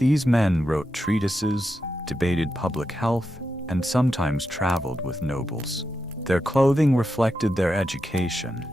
These men wrote treatises, debated public health, and sometimes traveled with nobles. Their clothing reflected their education.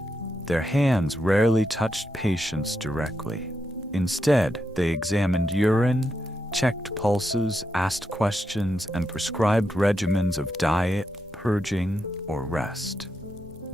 Their hands rarely touched patients directly. Instead, they examined urine, checked pulses, asked questions, and prescribed regimens of diet, purging, or rest.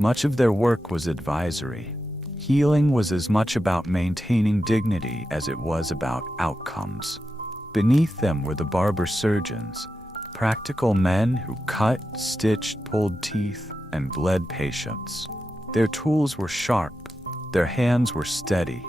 Much of their work was advisory. Healing was as much about maintaining dignity as it was about outcomes. Beneath them were the barber surgeons, practical men who cut, stitched, pulled teeth, and bled patients. Their tools were sharp, their hands were steady.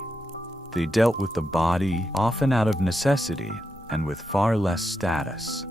They dealt with the body, often out of necessity, and with far less status.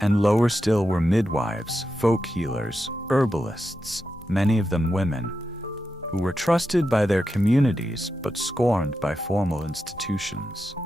And lower still were midwives, folk healers, herbalists, many of them women, who were trusted by their communities but scorned by formal institutions.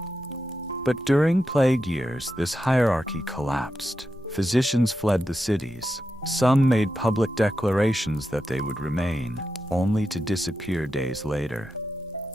But during plague years, this hierarchy collapsed. Physicians fled the cities. Some made public declarations that they would remain, only to disappear days later.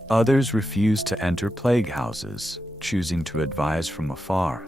Others refused to enter plague houses, choosing to advise from afar.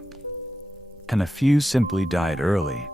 And a few simply died early,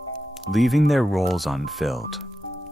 leaving their roles unfilled.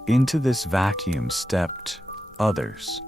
Into this vacuum stepped others.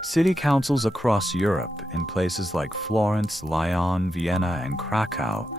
City councils across Europe, in places like Florence, Lyon, Vienna, and Krakow,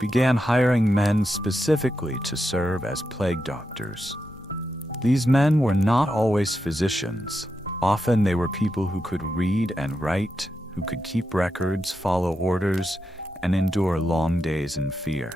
began hiring men specifically to serve as plague doctors. These men were not always physicians. Often they were people who could read and write, who could keep records, follow orders, and endure long days in fear.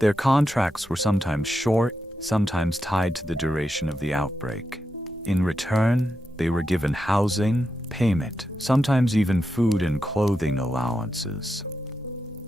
Their contracts were sometimes short, sometimes tied to the duration of the outbreak. In return, they were given housing, payment, sometimes even food and clothing allowances.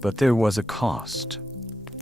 But there was a cost.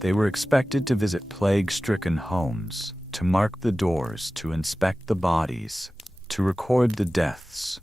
They were expected to visit plague-stricken homes, to mark the doors, to inspect the bodies, to record the deaths,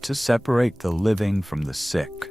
to separate the living from the sick,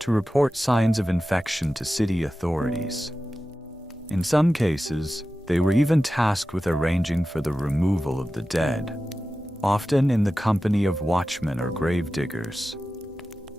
to report signs of infection to city authorities. In some cases, they were even tasked with arranging for the removal of the dead, often in the company of watchmen or gravediggers.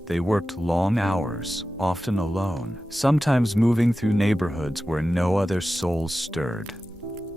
They worked long hours, often alone, sometimes moving through neighborhoods where no other souls stirred.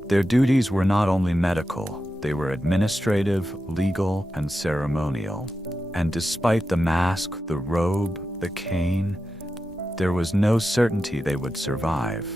Their duties were not only medical, they were administrative, legal, and ceremonial. And despite the mask, the robe, the cane, there was no certainty they would survive.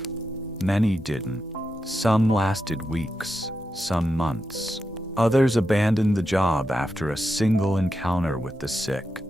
Many didn't. Some lasted weeks, some months. Others abandoned the job after a single encounter with the sick.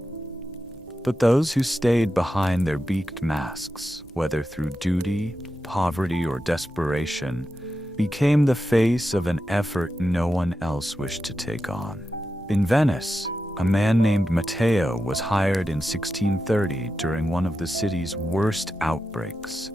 But those who stayed behind their beaked masks, whether through duty, poverty, or desperation, became the face of an effort no one else wished to take on. In Venice, a man named Matteo was hired in 1630 during one of the city's worst outbreaks.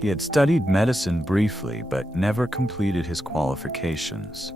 He had studied medicine briefly but never completed his qualifications.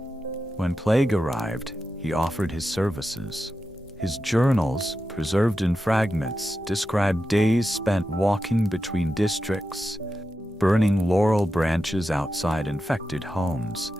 When plague arrived, he offered his services. His journals, preserved in fragments, described days spent walking between districts, burning laurel branches outside infected homes,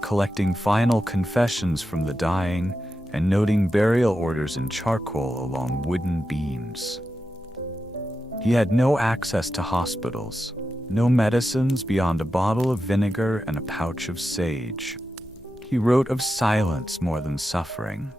collecting final confessions from the dying, and noting burial orders in charcoal along wooden beams. He had no access to hospitals, no medicines beyond a bottle of vinegar and a pouch of sage. He wrote of silence more than suffering,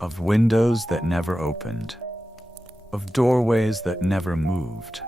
of windows that never opened, of doorways that never moved.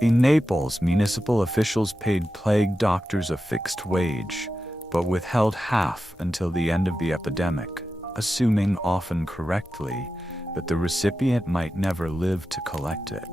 In Naples, municipal officials paid plague doctors a fixed wage, but withheld half until the end of the epidemic, assuming often correctly that the recipient might never live to collect it.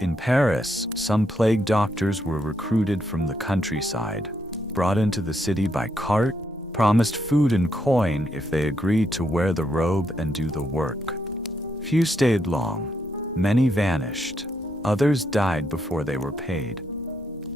In Paris, some plague doctors were recruited from the countryside, brought into the city by cart, promised food and coin if they agreed to wear the robe and do the work. Few stayed long. Many vanished. Others died before they were paid.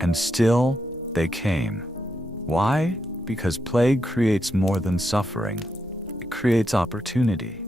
And still, they came. Why? Because plague creates more than suffering. It creates opportunity.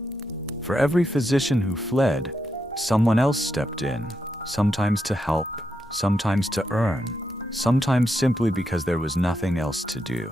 For every physician who fled, someone else stepped in, sometimes to help, sometimes to earn, sometimes simply because there was nothing else to do.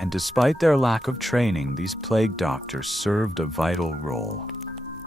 And despite their lack of training, these plague doctors served a vital role.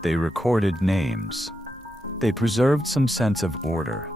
They recorded names. They preserved some sense of order.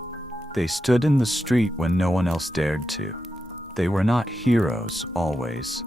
They stood in the street when no one else dared to. They were not heroes always,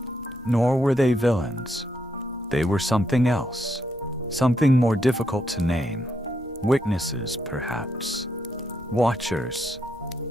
nor were they villains. They were something else, something more difficult to name. Witnesses, perhaps. Watchers.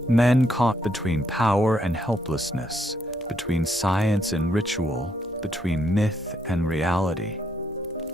Men caught between power and helplessness, between science and ritual, between myth and reality.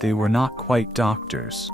They were not quite doctors,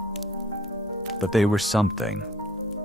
but they were something.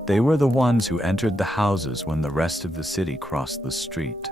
They were the ones who entered the houses when the rest of the city crossed the street.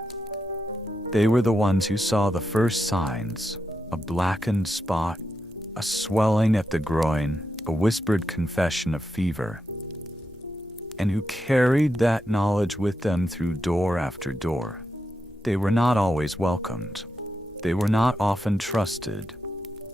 They were the ones who saw the first signs, a blackened spot, a swelling at the groin, a whispered confession of fever, and who carried that knowledge with them through door after door. They were not always welcomed. They were not often trusted,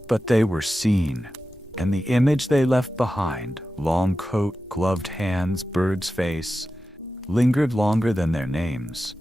but they were seen, and the image they left behind, long coat, gloved hands, bird's face, lingered longer than their names.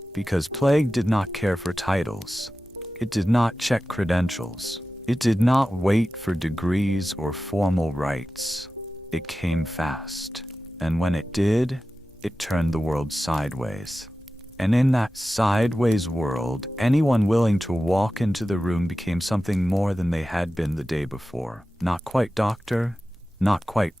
Because plague did not care for titles. It did not check credentials. It did not wait for degrees or formal rites. It came fast, and when it did, it turned the world sideways. And in that sideways world, anyone willing to walk into the room became something more than they had been the day before. Not quite doctor, not quite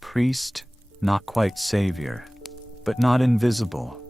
priest, not quite savior, but not invisible.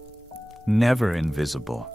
Never invisible.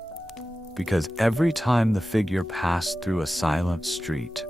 Because every time the figure passed through a silent street,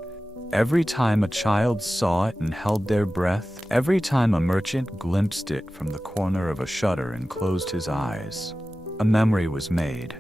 every time a child saw it and held their breath, every time a merchant glimpsed it from the corner of a shutter and closed his eyes, a memory was made.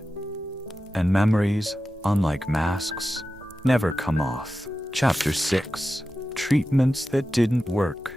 And memories, unlike masks, never come off. Chapter 6. Treatments that didn't work.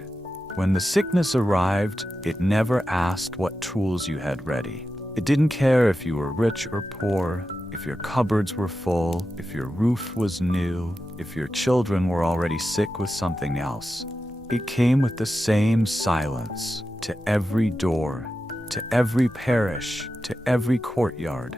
When the sickness arrived, it never asked what tools you had ready. It didn't care if you were rich or poor, if your cupboards were full, if your roof was new, if your children were already sick with something else. It came with the same silence to every door, to every parish, to every courtyard.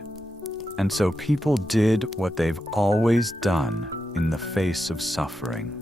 And so people did what they've always done in the face of suffering.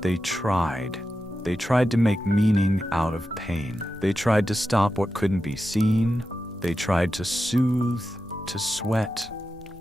They tried. They tried to make meaning out of pain. They tried to stop what couldn't be seen. They tried to soothe, to sweat,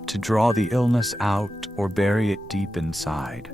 to draw the illness out or bury it deep inside.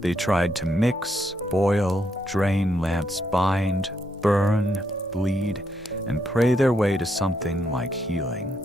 They tried to mix, boil, drain, lance, bind, burn, bleed, and pray their way to something like healing.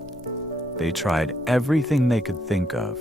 They tried everything they could think of,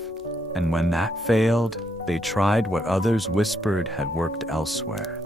and when that failed, they tried what others whispered had worked elsewhere.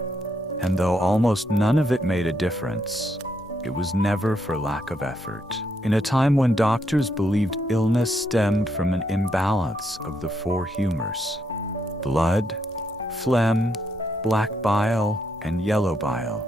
And though almost none of it made a difference, it was never for lack of effort. In a time when doctors believed illness stemmed from an imbalance of the four humors: blood, phlegm, black bile, and yellow bile,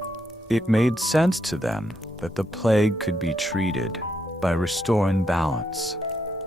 it made sense to them that the plague could be treated by restoring balance.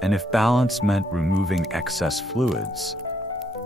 And if balance meant removing excess fluids,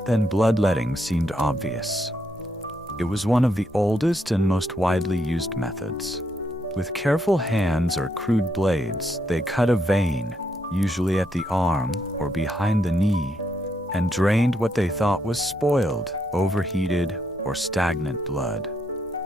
then bloodletting seemed obvious. It was one of the oldest and most widely used methods. With careful hands or crude blades, they cut a vein, usually at the arm or behind the knee, and drained what they thought was spoiled, overheated, or stagnant blood.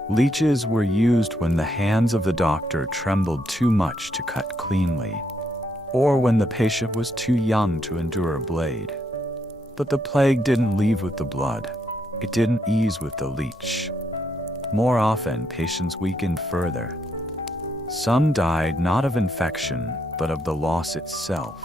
Leeches were used when the hands of the doctor trembled too much to cut cleanly, or when the patient was too young to endure a blade. But the plague didn't leave with the blood. It didn't ease with the leech. More often, patients weakened further. Some died not of infection, but of the loss itself.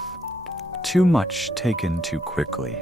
Too much taken too quickly.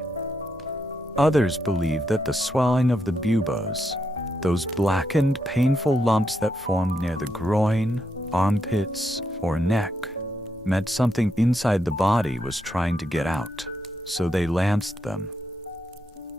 Others believed that the swelling of the buboes, those blackened, painful lumps that formed near the groin, armpits, or neck, meant something inside the body was trying to get out, so they lanced them,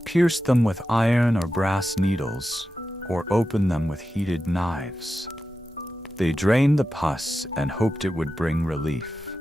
pierced them with iron or brass needles, or opened them with heated knives. They drained the pus and hoped it would bring relief.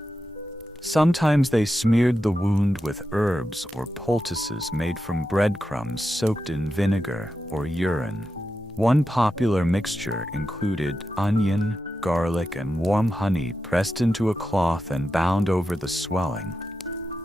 Sometimes they smeared the wound with herbs or poultices made from breadcrumbs soaked in vinegar or urine. One popular mixture included onion, garlic, and warm honey pressed into a cloth and bound over the swelling.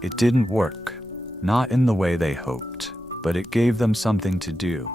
It didn't work, not in the way they hoped, but it gave them something to do.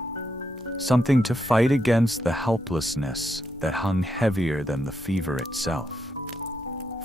something to fight against the helplessness that hung heavier than the fever itself.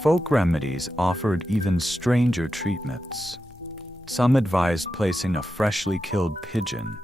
Folk remedies offered even stranger treatments. Some advised placing a freshly killed pigeon,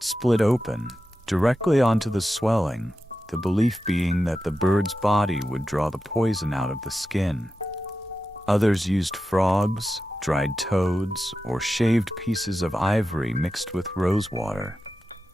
split open, directly onto the swelling, the belief being that the bird's body would draw the poison out of the skin. Others used frogs, dried toads, or shaved pieces of ivory mixed with rosewater.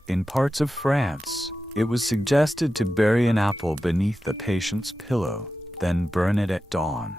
In parts of France, it was suggested to bury an apple beneath the patient's pillow, then burn it at dawn.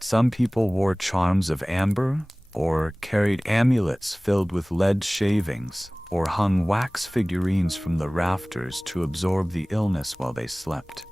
Some people wore charms of amber, or carried amulets filled with lead shavings, or hung wax figurines from the rafters to absorb the illness while they slept.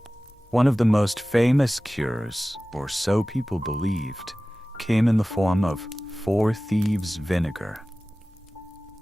One of the most famous cures, or so people believed, came in the form of 4 thieves' vinegar.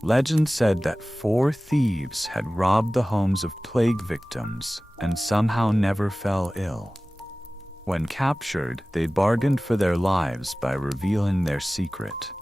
Legend said that 4 thieves had robbed the homes of plague victims and somehow never fell ill. When captured, they bargained for their lives by revealing their secret: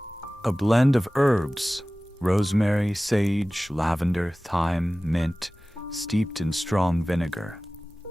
a blend of herbs, rosemary, sage, lavender, thyme, mint, steeped in strong vinegar.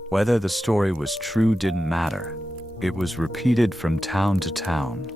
Whether the story was true didn't matter. It was repeated from town to town.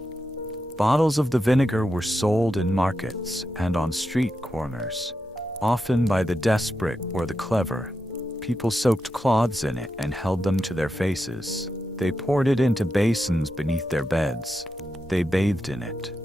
Bottles of the vinegar were sold in markets and on street corners, often by the desperate or the clever. People soaked cloths in it and held them to their faces. They poured it into basins beneath their beds. They bathed in it.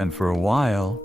And for a while,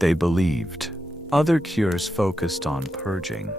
they believed. Other cures focused on purging.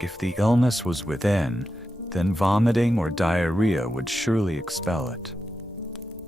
If the illness was within, then vomiting or diarrhea would surely expel it.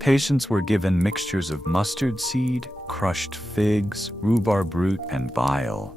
Patients were given mixtures of mustard seed, crushed figs, rhubarb root, and bile,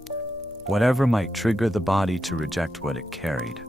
whatever might trigger the body to reject what it carried.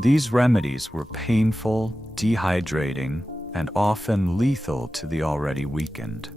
These remedies were painful, dehydrating, and often lethal to the already weakened.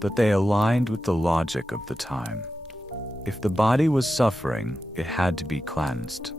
But they aligned with the logic of the time. If the body was suffering, it had to be cleansed.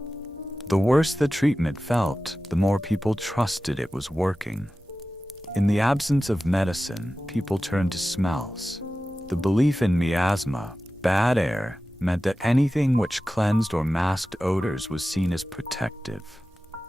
The worse the treatment felt, the more people trusted it was working. In the absence of medicine, people turned to smells. The belief in miasma, bad air, meant that anything which cleansed or masked odors was seen as protective.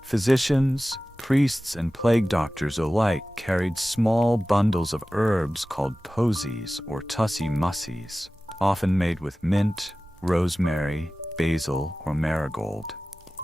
Physicians, priests, and plague doctors alike carried small bundles of herbs called posies or tussie-mussies, often made with mint, rosemary, basil, or marigold.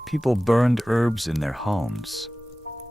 People burned herbs in their homes.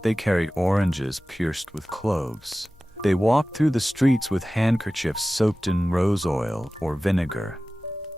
They carried oranges pierced with cloves. They walked through the streets with handkerchiefs soaked in rose oil or vinegar.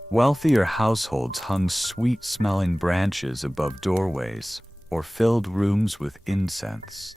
Wealthier households hung sweet-smelling branches above doorways or filled rooms with incense.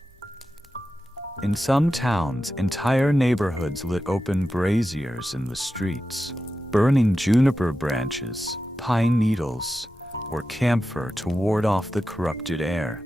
In some towns, entire neighborhoods lit open braziers in the streets, burning juniper branches, pine needles, or camphor to ward off the corrupted air.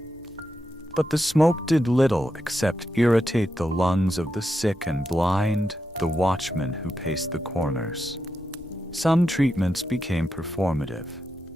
But the smoke did little except irritate the lungs of the sick and blind the watchmen who paced the corners. Some treatments became performative.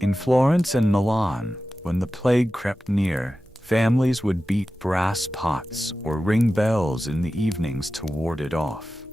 In Florence and Milan, when the plague crept near, families would beat brass pots or ring bells in the evenings to ward it off.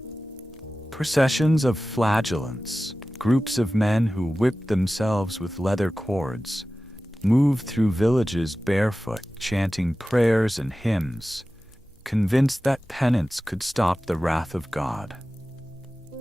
Processions of flagellants, groups of men who whipped themselves with leather cords, moved through villages barefoot, chanting prayers and hymns, convinced that penance could stop the wrath of God.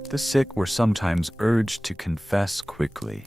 The sick were sometimes urged to confess quickly,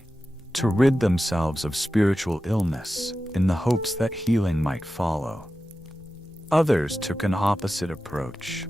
to rid themselves of spiritual illness, in the hopes that healing might follow. Others took an opposite approach.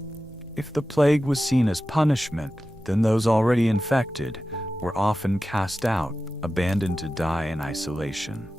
If the plague was seen as punishment, then those already infected were often cast out, abandoned to die in isolation.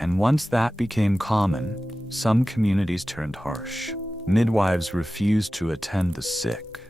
And once that became common, some communities turned harsh. Midwives refused to attend the sick.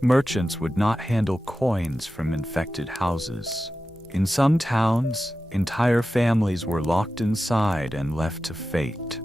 Merchants would not handle coins from infected houses. In some towns, entire families were locked inside and left to fate.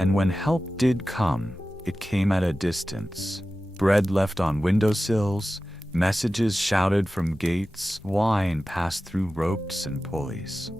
And when help did come, it came at a distance. Bread left on windowsills, messages shouted from gates, wine passed through ropes and pulleys.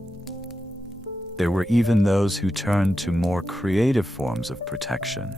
There were even those who turned to more creative forms of protection.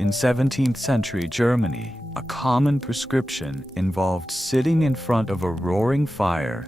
In 17th century Germany, a common prescription involved sitting in front of a roaring fire,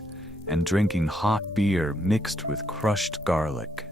and drinking hot beer mixed with crushed garlic,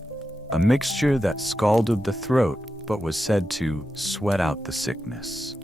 a mixture that scalded the throat but was said to sweat out the sickness.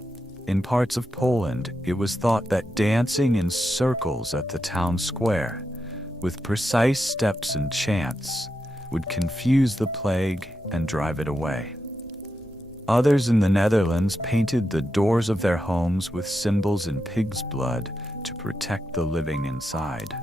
In parts of Poland, it was thought that dancing in circles at the town square, with precise steps and chants, would confuse the plague and drive it away. Others in the Netherlands painted the doors of their homes with symbols in pig's blood to protect the living inside.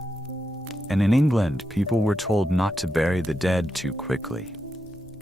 And in England, people were told not to bury the dead too quickly.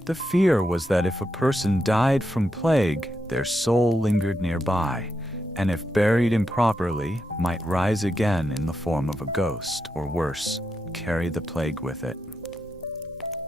The fear was that if a person died from plague, their soul lingered nearby, and if buried improperly, might rise again in the form of a ghost, or worse, carry the plague with it.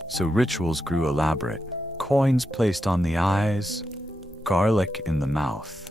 So rituals grew elaborate. Coins placed on the eyes, garlic in the mouth,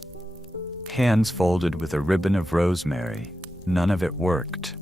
hands folded with a ribbon of rosemary. None of it worked.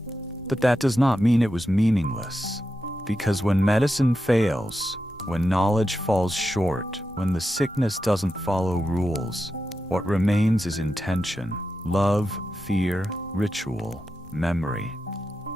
But that does not mean it was meaningless, because when medicine fails, when knowledge falls short, when the sickness doesn't follow rules, what remains is intention, love, fear, ritual, memory.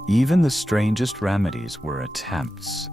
Even the strangest remedies were attempts,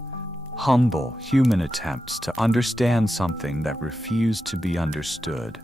humble human attempts to understand something that refused to be understood.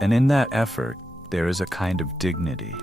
And in that effort, there is a kind of dignity.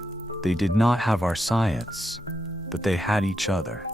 They did not have our science, but they had each other,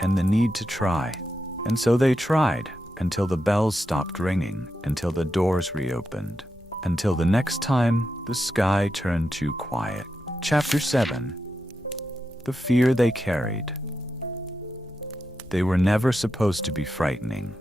and the need to try. And so they tried, until the bells stopped ringing, until the doors reopened, until the next time the sky turned too quiet. Chapter 7. The fear they carried. They were never supposed to be frightening.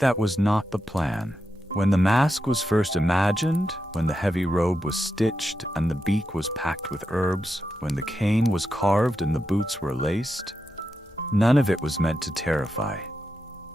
That was not the plan. When the mask was first imagined, when the heavy robe was stitched and the beak was packed with herbs, when the cane was carved and the boots were laced, none of it was meant to terrify.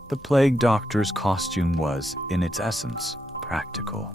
The plague doctor's costume was, in its essence, practical.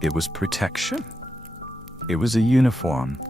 It was protection. It was a uniform.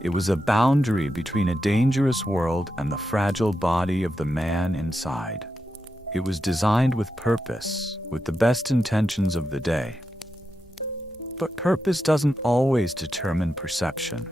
It was a boundary between a dangerous world and the fragile body of the man inside. It was designed with purpose, with the best intentions of the day. But purpose doesn't always determine perception,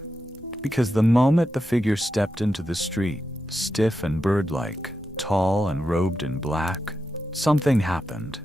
because the moment the figure stepped into the street, stiff and bird-like, tall and robed in black, something happened.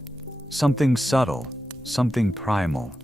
Something subtle, something primal.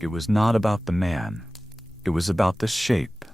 It was not about the man. It was about the shape,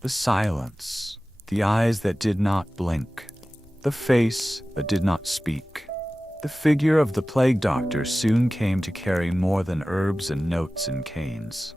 the silence, the eyes that did not blink, the face that did not speak. The figure of the plague doctor soon came to carry more than herbs and notes and canes.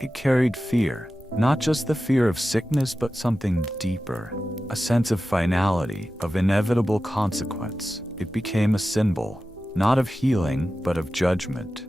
It carried fear, not just the fear of sickness, but something deeper, a sense of finality, of inevitable consequence. It became a symbol, not of healing, but of judgment,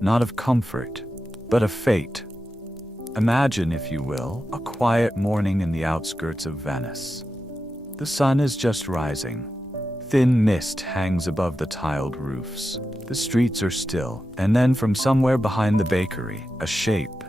not of comfort, but of fate. Imagine, if you will, a quiet morning in the outskirts of Venice. The sun is just rising. Thin mist hangs above the tiled roofs. The streets are still, and then from somewhere behind the bakery, a shape,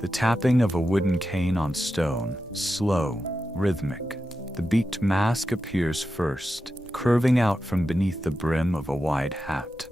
the tapping of a wooden cane on stone, slow, rhythmic. The beaked mask appears first, curving out from beneath the brim of a wide hat.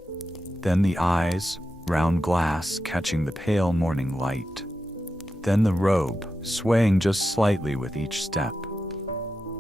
Then the eyes, round glass catching the pale morning light. Then the robe, swaying just slightly with each step.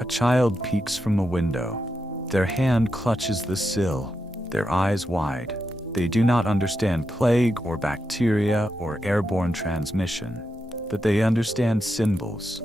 A child peeks from a window. Their hand clutches the sill, their eyes wide. They do not understand plague or bacteria or airborne transmission, but they understand symbols.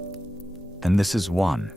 And this is one.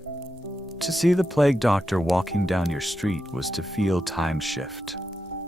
To see the plague doctor walking down your street was to feel time shift.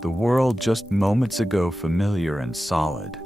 The world just moments ago familiar and solid,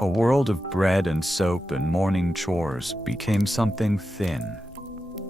a world of bread and soap and morning chores, became something thin,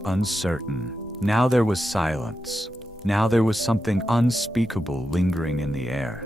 uncertain. Now there was silence. Now there was something unspeakable lingering in the air.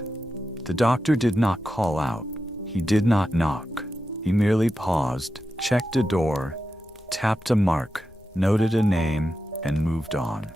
The doctor did not call out. He did not knock. He merely paused, checked a door, tapped a mark, noted a name, and moved on.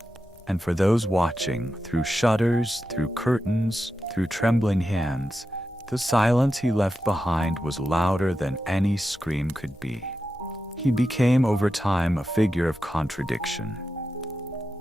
And for those watching, through shutters, through curtains, through trembling hands, the silence he left behind was louder than any scream could be. He became over time a figure of contradiction.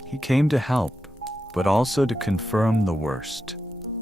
He came to help, but also to confirm the worst.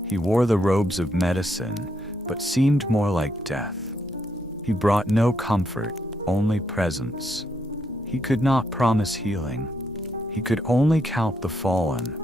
He wore the robes of medicine, but seemed more like death. He brought no comfort, only presence. He could not promise healing. He could only count the fallen.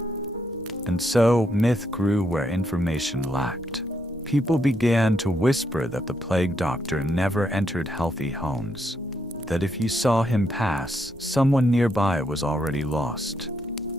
And so myth grew where information lacked. People began to whisper that the plague doctor never entered healthy homes, that if you saw him pass, someone nearby was already lost,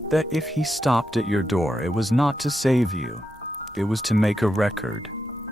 that if he stopped at your door, it was not to save you, it was to make a record,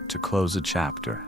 to close a chapter,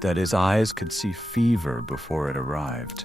that his eyes could see fever before it arrived,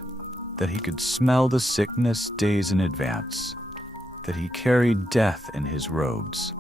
that he could smell the sickness days in advance, that he carried death in his robes.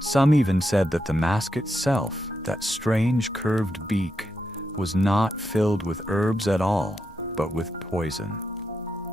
Some even said that the mask itself, that strange curved beak, was not filled with herbs at all, but with poison.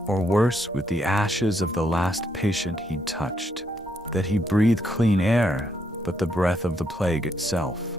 Or worse, with the ashes of the last patient he'd touched, that he breathed clean air, but the breath of the plague itself.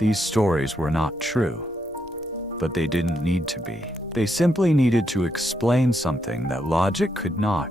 These stories were not true, but they didn't need to be. They simply needed to explain something that logic could not.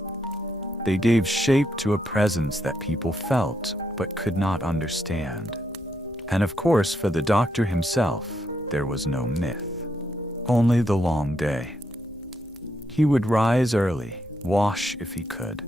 They gave shape to a presence that people felt, but could not understand. And of course, for the doctor himself, there was no myth, only the long day. He would rise early, wash if he could,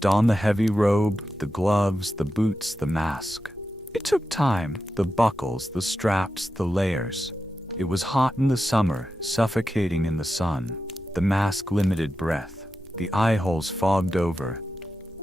don the heavy robe, the gloves, the boots, the mask. It took time, the buckles, the straps, the layers. It was hot in the summer, suffocating in the sun. The mask limited breath, the eye holes fogged over.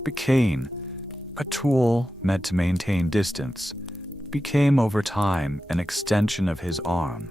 Became a tool meant to maintain distance, became over time an extension of his arm,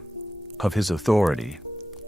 of his authority.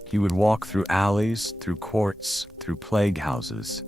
He would walk through alleys, through courts, through plague houses.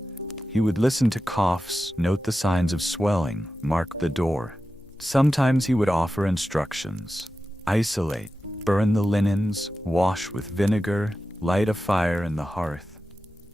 He would listen to coughs, note the signs of swelling, mark the door. Sometimes he would offer instructions: isolate, burn the linens, wash with vinegar, light a fire in the hearth.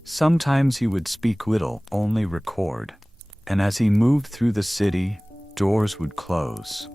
Sometimes he would speak little, only record. And as he moved through the city, doors would close.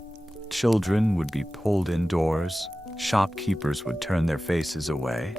Children would be pulled indoors. Shopkeepers would turn their faces away.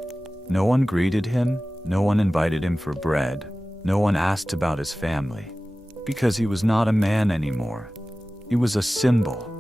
No one greeted him. No one invited him for bread. No one asked about his family. Because he was not a man anymore. He was a symbol.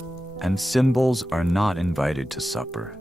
And symbols are not invited to supper.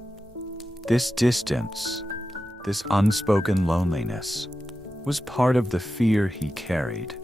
This distance, this unspoken loneliness, was part of the fear he carried.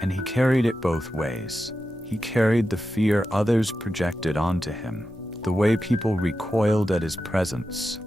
And he carried it both ways. He carried the fear others projected onto him, the way people recoiled at his presence,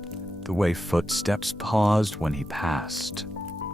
the way footsteps paused when he passed,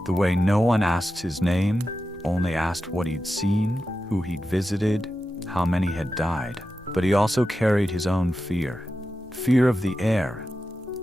the way no one asked his name, only asked what he'd seen, who he'd visited, how many had died. But he also carried his own fear. Fear of the air,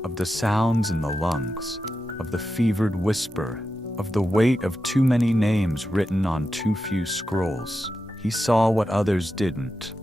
of the sounds in the lungs, of the fevered whisper, of the weight of too many names written on too few scrolls. He saw what others didn't.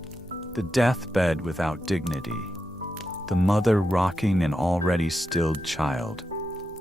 The deathbed without dignity. The mother rocking an already stilled child.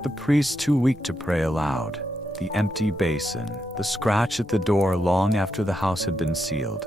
The priest too weak to pray aloud. The empty basin. The scratch at the door long after the house had been sealed.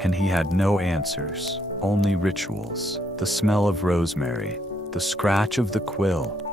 And he had no answers, only rituals. The smell of rosemary. The scratch of the quill.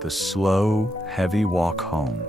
The slow, heavy walk home,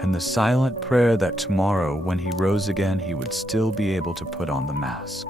and the silent prayer that tomorrow, when he rose again, he would still be able to put on the mask.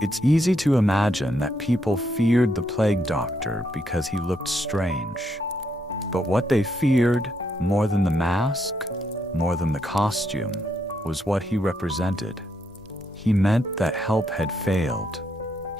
It's easy to imagine that people feared the plague doctor because he looked strange. But what they feared, more than the mask, more than the costume, was what he represented. He meant that help had failed.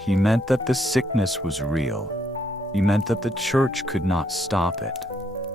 He meant that the sickness was real. He meant that the church could not stop it,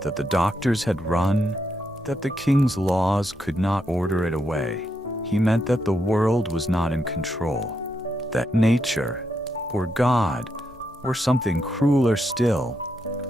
that the doctors had run, that the king's laws could not order it away. He meant that the world was not in control, that nature, or God, or something crueler still,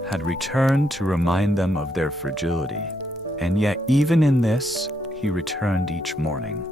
had returned to remind them of their fragility. And yet, even in this, he returned each morning,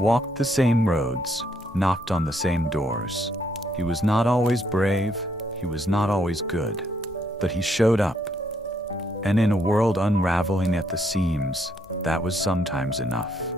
walked the same roads, knocked on the same doors. He was not always brave. He was not always good, but he showed up. And in a world unraveling at the seams, that was sometimes enough.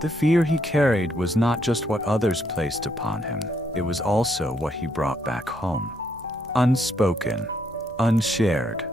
The fear he carried was not just what others placed upon him, it was also what he brought back home. Unspoken, unshared,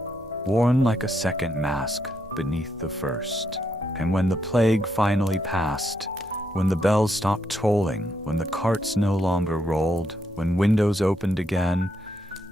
worn like a second mask beneath the first. And when the plague finally passed, when the bells stopped tolling, when the carts no longer rolled, when windows opened again,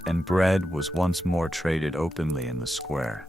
and bread was once more traded openly in the square,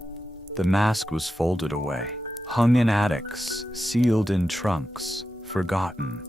the mask was folded away, hung in attics, sealed in trunks, forgotten.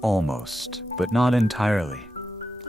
Almost, but not entirely.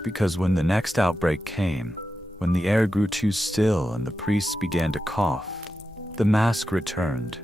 Because when the next outbreak came, when the air grew too still and the priests began to cough, the mask returned,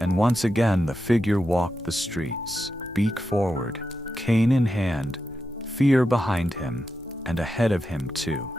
and once again the figure walked the streets, beak forward, cane in hand, fear behind him, and ahead of him too.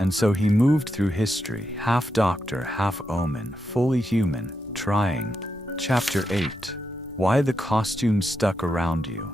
And so he moved through history, half doctor, half omen, fully human, trying. Chapter 8. Why the costume stuck around you.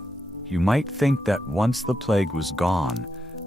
You might think that once the plague was gone,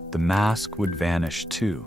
the mask would vanish too.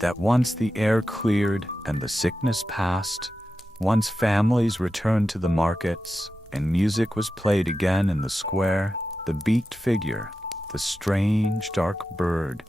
That once the air cleared and the sickness passed, once families returned to the markets and music was played again in the square, the beaked figure, the strange dark bird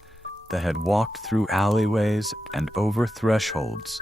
that had walked through alleyways and over thresholds,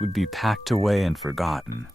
would be packed away and forgotten.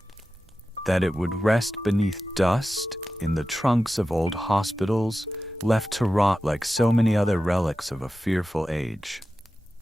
That it would rest beneath dust in the trunks of old hospitals, left to rot like so many other relics of a fearful age.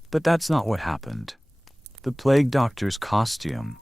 But that's not what happened. The plague doctor's costume,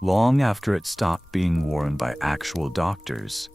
long after it stopped being worn by actual doctors,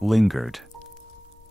lingered.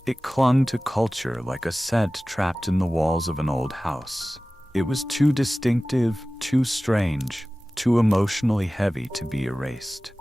It clung to culture like a scent trapped in the walls of an old house. It was too distinctive, too strange, too emotionally heavy to be erased.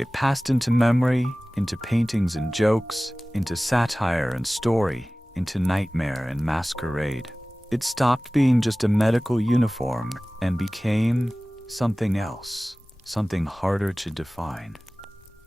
It passed into memory, into paintings and jokes, into satire and story, into nightmare and masquerade. It stopped being just a medical uniform and became something else, something harder to define.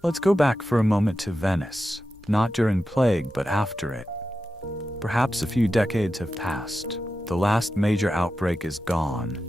Let's go back for a moment to Venice, not during plague but after it. Perhaps a few decades have passed. The last major outbreak is gone.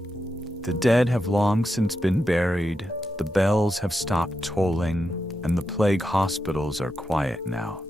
The dead have long since been buried, the bells have stopped tolling, and the plague hospitals are quiet now.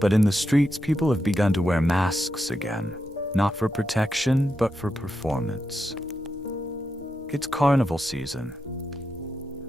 But in the streets, people have begun to wear masks again, not for protection, but for performance. It's carnival season,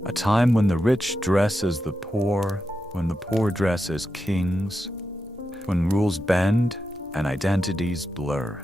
a time when the rich dress as the poor, when the poor dress as kings, when rules bend and identities blur.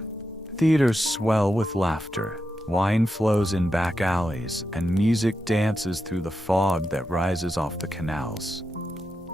Theaters swell with laughter, wine flows in back alleys, and music dances through the fog that rises off the canals.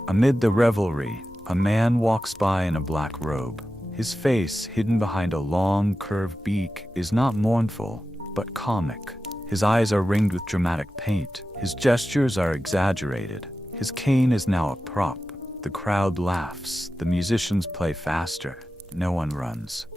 Amid the revelry, a man walks by in a black robe. His face, hidden behind a long, curved beak, is not mournful, but comic. His eyes are ringed with dramatic paint. His gestures are exaggerated. His cane is now a prop. The crowd laughs. The musicians play faster. No one runs.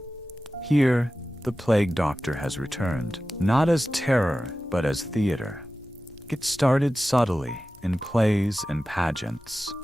Here, the plague doctor has returned, not as terror, but as theater. It started subtly, in plays and pageants.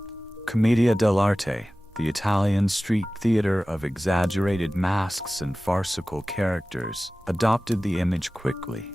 Commedia dell'arte, the Italian street theater of exaggerated masks and farcical characters, adopted the image quickly.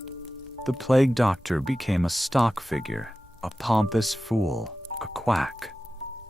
The plague doctor became a stock figure, a pompous fool, a quack.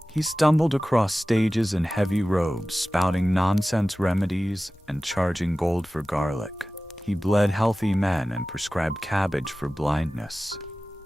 He stumbled across stages in heavy robes, spouting nonsense remedies and charging gold for garlic. He bled healthy men and prescribed cabbage for blindness.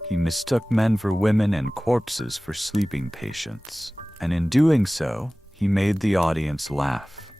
He mistook men for women and corpses for sleeping patients. And in doing so, he made the audience laugh.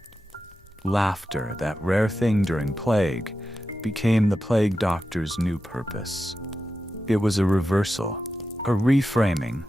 Laughter, that rare thing during plague, became the plague doctor's new purpose. It was a reversal, a reframing,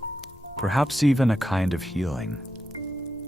perhaps even a kind of healing.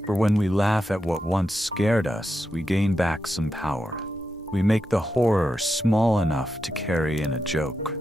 For when we laugh at what once scared us, we gain back some power. We make the horror small enough to carry in a joke.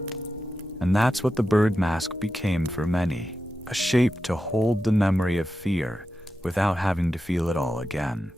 And that's what the bird mask became for many, a shape to hold the memory of fear without having to feel it all again.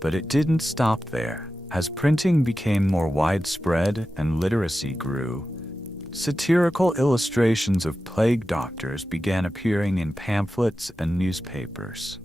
But it didn't stop there. As printing became more widespread and literacy grew, satirical illustrations of plague doctors began appearing in pamphlets and newspapers.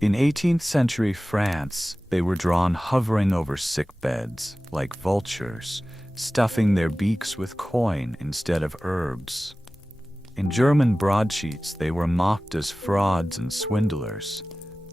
In 18th century France, they were drawn hovering over sick beds, like vultures, stuffing their beaks with coin instead of herbs. In German broadsheets, they were mocked as frauds and swindlers,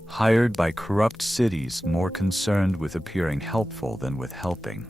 hired by corrupt cities more concerned with appearing helpful than with helping.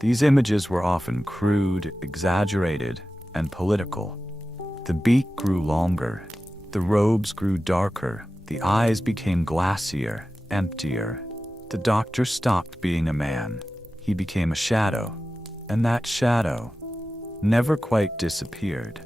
These images were often crude, exaggerated, and political. The beak grew longer, the robes grew darker, the eyes became glassier, emptier. The doctor stopped being a man. He became a shadow, and that shadow never quite disappeared.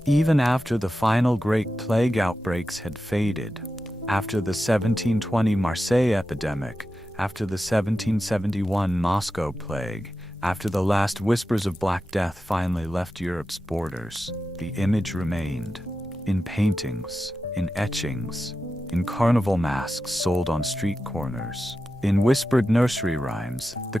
Even after the final Great Plague outbreaks had faded, after the 1720 Marseille epidemic, after the 1771 Moscow plague, after the last whispers of Black Death finally left Europe's borders, the image remained. In paintings, in etchings, in carnival masks sold on street corners, in whispered nursery rhymes, the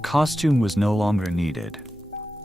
costume was no longer needed.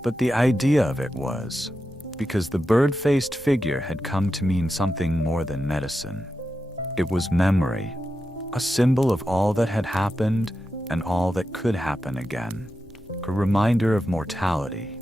But the idea of it was, because the bird-faced figure had come to mean something more than medicine. It was memory, a symbol of all that had happened and all that could happen again. A reminder of mortality.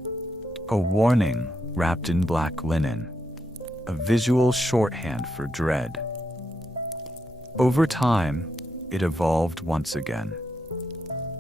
A warning wrapped in black linen. A visual shorthand for dread. Over time, it evolved once again.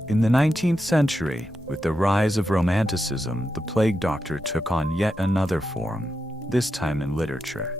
In the 19th century, with the rise of Romanticism, the plague doctor took on yet another form, this time in literature.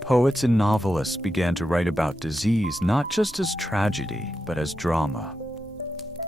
Poets and novelists began to write about disease not just as tragedy, but as drama.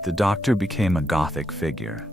The doctor became a Gothic figure,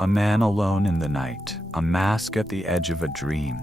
a man alone in the night, a mask at the edge of a dream.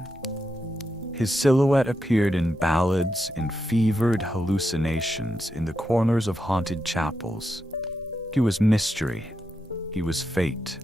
His silhouette appeared in ballads, in fevered hallucinations, in the corners of haunted chapels. He was mystery. He was fate.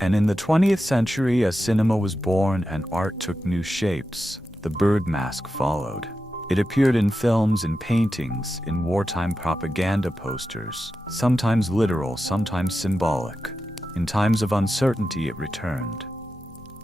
And in the 20th century, as cinema was born and art took new shapes, the bird mask followed. It appeared in films, in paintings, in wartime propaganda posters, sometimes literal, sometimes symbolic. In times of uncertainty, it returned.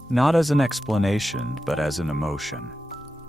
Not as an explanation, but as an emotion.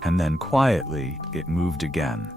And then quietly, it moved again,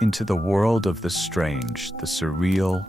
into the world of the strange, the surreal,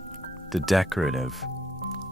the decorative.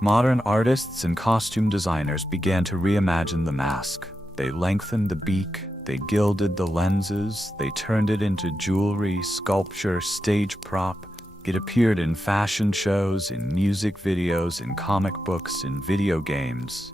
Modern artists and costume designers began to reimagine the mask. They lengthened the beak, they gilded the lenses, they turned it into jewelry, sculpture, stage prop. It appeared in fashion shows, in music videos, in comic books, in video games.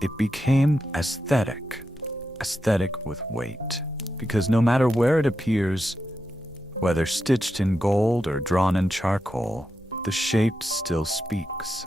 It became aesthetic with weight. Because no matter where it appears, whether stitched in gold or drawn in charcoal, the shape still speaks.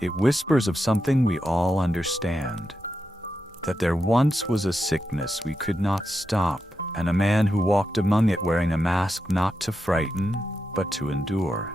It whispers of something we all understand. That there once was a sickness we could not stop, and a man who walked among it wearing a mask not to frighten, but to endure.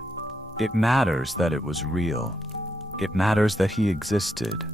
It matters that it was real. It matters that he existed.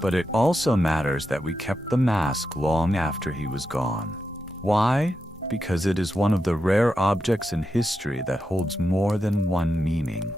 But it also matters that we kept the mask long after he was gone. Why? Because it is one of the rare objects in history that holds more than one meaning.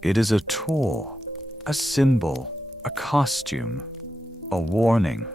It is a tool, a symbol, a costume, a warning,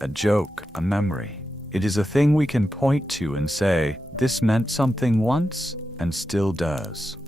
a joke, a memory. It is a thing we can point to and say, this meant something once and still does.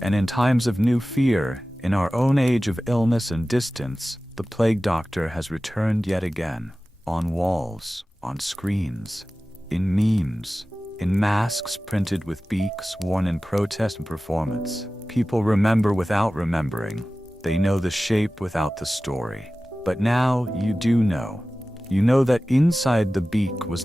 And in times of new fear, in our own age of illness and distance, the plague doctor has returned yet again, on walls, on screens, in memes, in masks printed with beaks worn in protest and performance. People remember without remembering. They know the shape without the story. But now you do know. You know that inside the beak was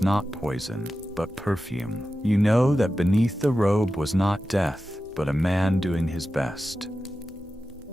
not poison, but perfume. You know that beneath the robe was not death, but a man doing his best.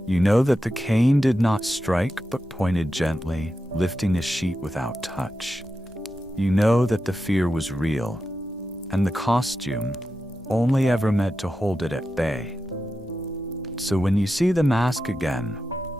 You know that the cane did not strike, but pointed gently, lifting a sheet without touch. You know that the fear was real, and the costume only ever meant to hold it at bay. So when you see the mask again,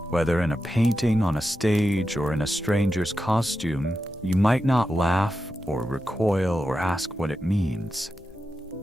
whether in a painting, on a stage, or in a stranger's costume, you might not laugh or recoil or ask what it means.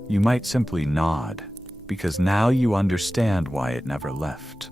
You might simply nod, because now you understand why it never left.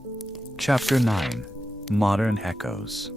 Chapter 9. Modern Echoes.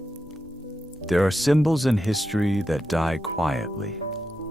There are symbols in history that die quietly.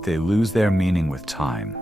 They lose their meaning with time.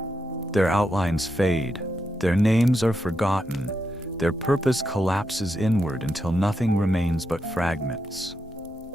Their outlines fade. Their names are forgotten. Their purpose collapses inward until nothing remains but fragments.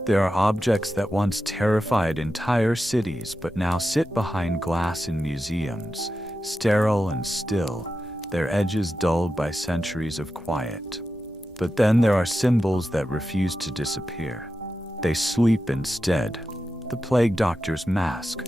There are objects that once terrified entire cities but now sit behind glass in museums, sterile and still, their edges dulled by centuries of quiet. But then there are symbols that refuse to disappear. They sleep instead. The plague doctor's mask,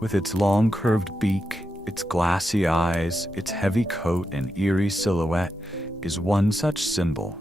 with its long curved beak, its glassy eyes, its heavy coat and eerie silhouette, is one such symbol.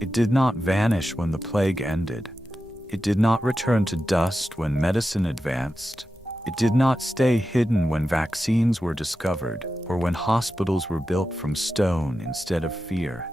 It did not vanish when the plague ended. It did not return to dust when medicine advanced. It did not stay hidden when vaccines were discovered or when hospitals were built from stone instead of fear.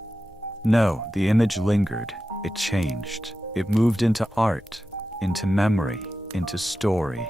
No, the image lingered. It changed. It moved into art, into memory, into story,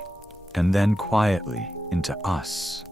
and then quietly into us.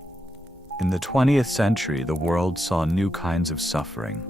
In the 20th century, the world saw new kinds of suffering.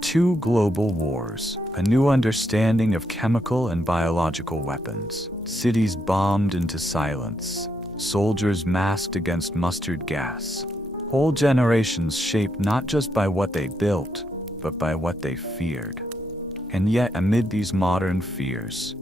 2 global wars, a new understanding of chemical and biological weapons, cities bombed into silence, soldiers masked against mustard gas. Whole generations shaped not just by what they built, but by what they feared. And yet, amid these modern fears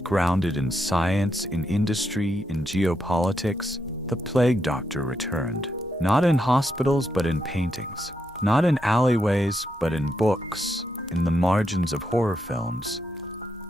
grounded in science, in industry, in geopolitics, the plague doctor returned. Not in hospitals, but in paintings. Not in alleyways, but in books, in the margins of horror films,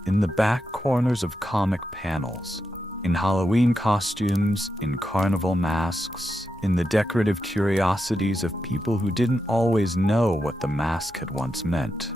in the back corners of comic panels, in Halloween costumes, in carnival masks, in the decorative curiosities of people who didn't always know what the mask had once meant.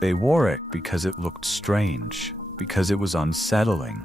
They wore it because it looked strange, because it was unsettling,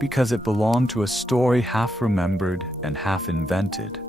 because it belonged to a story half remembered and half invented,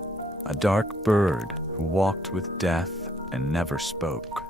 a dark bird who walked with death and never spoke.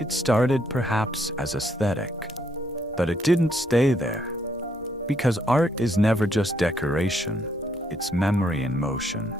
It started perhaps as aesthetic, but it didn't stay there. Because art is never just decoration, it's memory in motion.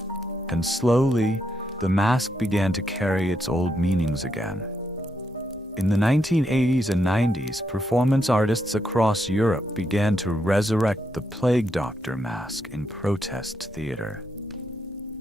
And slowly, the mask began to carry its old meanings again. In the 1980s and 90s, performance artists across Europe began to resurrect the plague doctor mask in protest theater.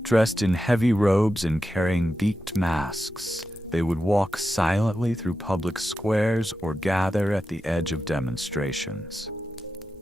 Dressed in heavy robes and carrying beaked masks, they would walk silently through public squares or gather at the edge of demonstrations.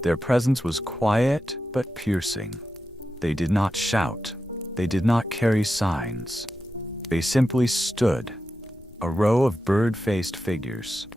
Their presence was quiet but piercing. They did not shout. They did not carry signs. They simply stood, a row of bird-faced figures,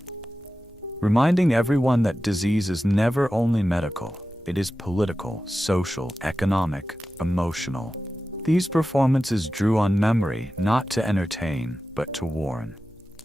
reminding everyone that disease is never only medical. It is political, social, economic, emotional. These performances drew on memory, not to entertain, but to warn.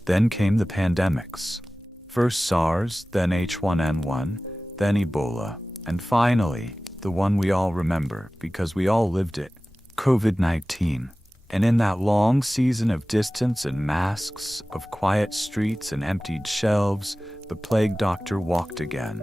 Then came the pandemics. First SARS, then H1N1, then Ebola, and finally, the one we all remember because we all lived it, COVID-19. And in that long season of distance and masks, of quiet streets and emptied shelves, the plague doctor walked again.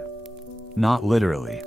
Not literally,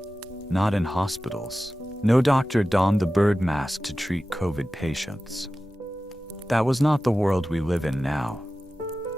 not in hospitals. No doctor donned the bird mask to treat COVID patients. That was not the world we live in now.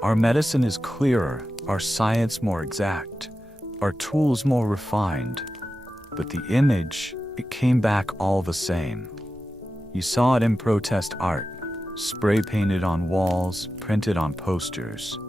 Our medicine is clearer, our science more exact, our tools more refined. But the image, it came back all the same. You saw it in protest art, spray painted on walls, printed on posters.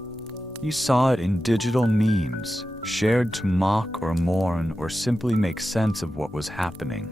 You saw it in digital memes, shared to mock or mourn or simply make sense of what was happening.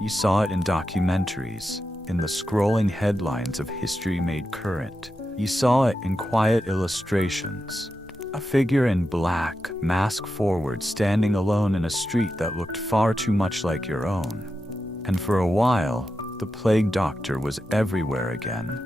You saw it in documentaries, in the scrolling headlines of history made current. You saw it in quiet illustrations. A figure in black, mask forward, standing alone in a street that looked far too much like your own. And for a while, the plague doctor was everywhere again.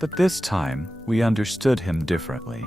But this time, we understood him differently.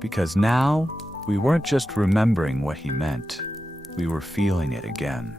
Because now, we weren't just remembering what he meant, we were feeling it again.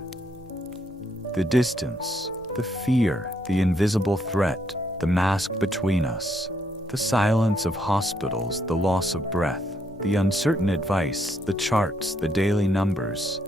The distance, the fear, the invisible threat, the mask between us, the silence of hospitals, the loss of breath, the uncertain advice, the charts, the daily numbers,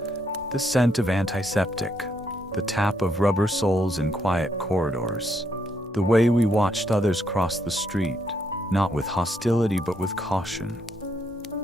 the scent of antiseptic, the tap of rubber soles in quiet corridors, the way we watched others cross the street, not with hostility but with caution.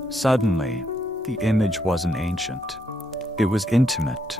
Suddenly, the image wasn't ancient. It was intimate.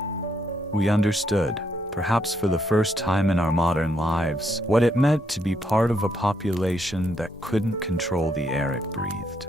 We understood, perhaps for the first time in our modern lives, what it meant to be part of a population that couldn't control the air it breathed.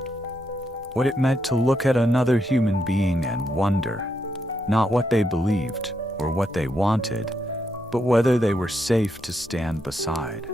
What it meant to look at another human being and wonder, not what they believed or what they wanted, but whether they were safe to stand beside.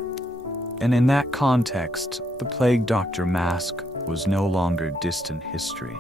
And in that context, the plague doctor mask was no longer distant history.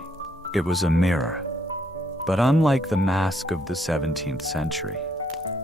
It was a mirror. But unlike the mask of the 17th century,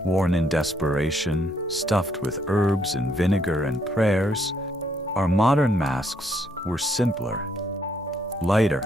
worn in desperation, stuffed with herbs and vinegar and prayers, our modern masks were simpler, lighter,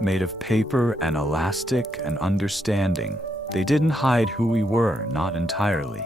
made of paper and elastic and understanding. They didn't hide who we were, not entirely,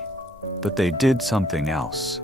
But they did something else.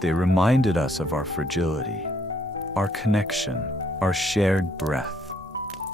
They reminded us of our fragility, our connection, our shared breath.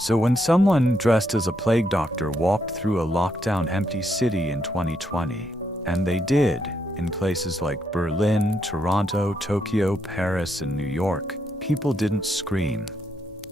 So when someone dressed as a plague doctor walked through a lockdown empty city in 2020, and they did, in places like Berlin, Toronto, Tokyo, Paris, and New York, people didn't scream.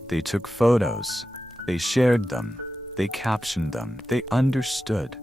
They took photos, they shared them, they captioned them, they understood.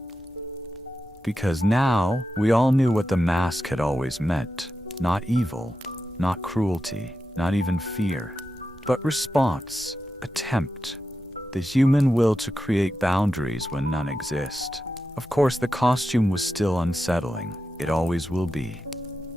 Because now, we all knew what the mask had always meant. Not evil, not cruelty, not even fear, but response, attempt, the human will to create boundaries when none exist. Of course, the costume was still unsettling. It always will be.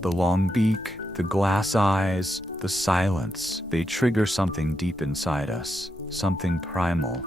The long beak, the glass eyes, the silence, they trigger something deep inside us, something primal.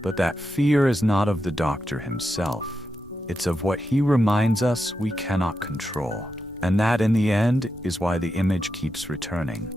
But that fear is not of the doctor himself. It's of what he reminds us we cannot control. And that, in the end, is why the image keeps returning.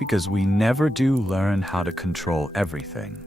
Because we never do learn how to control everything.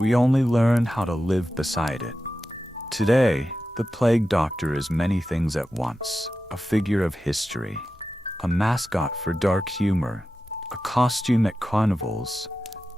We only learn how to live beside it. Today, the plague doctor is many things at once. A figure of history, a mascot for dark humor, a costume at carnivals,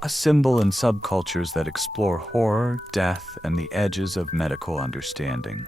a symbol in subcultures that explore horror, death, and the edges of medical understanding.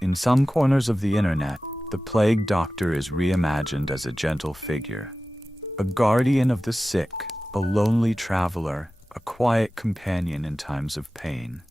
In some corners of the internet, the plague doctor is reimagined as a gentle figure, a guardian of the sick, a lonely traveler, a quiet companion in times of pain.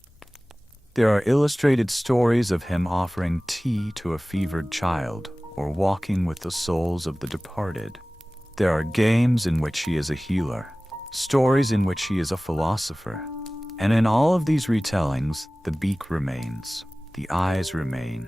There are illustrated stories of him offering tea to a fevered child or walking with the souls of the departed. There are games in which he is a healer, stories in which he is a philosopher. And in all of these retellings, the beak remains, the eyes remain.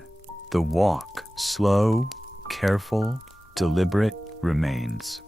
The walk, slow, careful, deliberate, remains.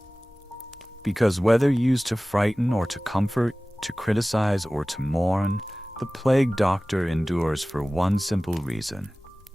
Because whether used to frighten or to comfort, to criticize or to mourn, the plague doctor endures for one simple reason.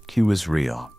He was real.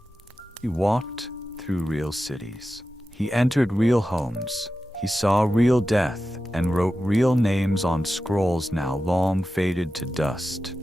He walked through real cities. He entered real homes. He saw real death and wrote real names on scrolls now long faded to dust.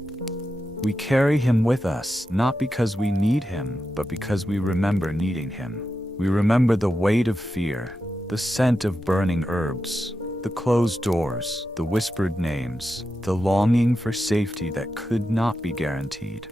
We carry him with us, not because we need him, but because we remember needing him. We remember the weight of fear, the scent of burning herbs, the closed doors, the whispered names, the longing for safety that could not be guaranteed.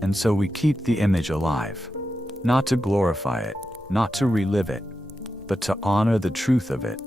And so we keep the image alive, not to glorify it, not to relive it, but to honor the truth of it.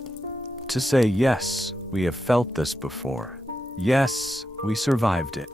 To say, yes, we have felt this before. Yes, we survived it.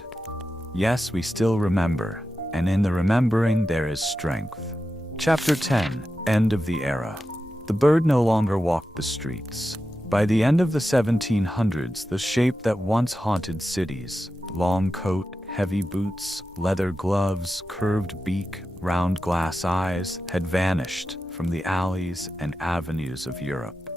Yes, we still remember, and in the remembering there is strength. Chapter 10, End of the Era. The bird no longer walked the streets. By the end of the 1700s, the shape that once haunted cities, long coat, heavy boots, leather gloves, curved beak, round glass eyes, had vanished from the alleys and avenues of Europe.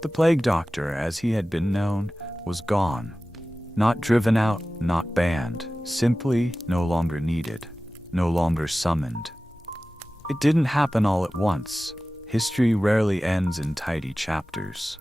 The plague doctor, as he had been known, was gone. Not driven out, not banned, simply no longer needed, no longer summoned. It didn't happen all at once. History rarely ends in tidy chapters.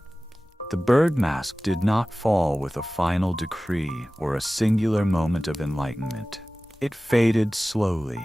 The bird mask did not fall with a final decree or a singular moment of enlightenment. It faded slowly,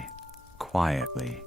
quietly,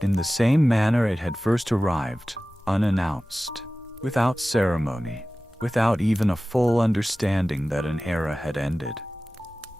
in the same manner it had first arrived, unannounced, without ceremony, without even a full understanding that an era had ended.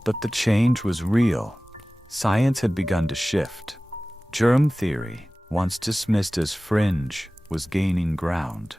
But the change was real. Science had begun to shift. Germ theory, once dismissed as fringe, was gaining ground.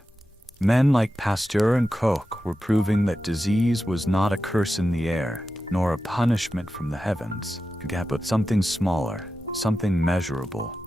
Men like Pasteur and Koch were proving that disease was not a curse in the air, nor a punishment from the heavens, but something smaller, something measurable.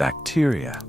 Bacteria,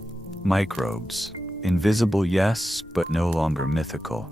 microbes, invisible yes, but no longer mythical.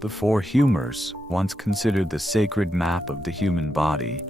The four humors, once considered the sacred map of the human body,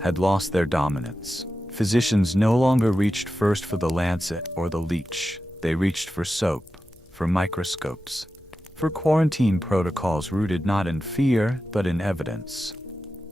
had lost their dominance. Physicians no longer reached first for the lancet or the leech. They reached for soap, for microscopes, for quarantine protocols rooted not in fear, but in evidence.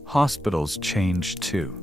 Hospitals changed too.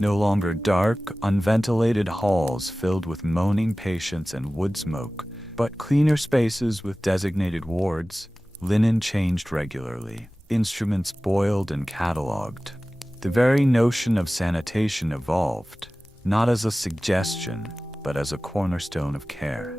No longer dark, unventilated halls filled with moaning patients and wood smoke, but cleaner spaces with designated wards. Linen changed regularly, instruments boiled and catalogued. The very notion of sanitation evolved, not as a suggestion, but as a cornerstone of care.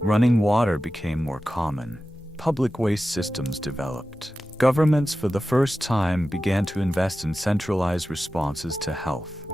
Running water became more common. Public waste systems developed. Governments for the first time began to invest in centralized responses to health.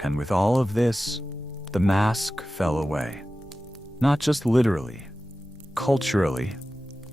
And with all of this, the mask fell away. Not just literally, culturally.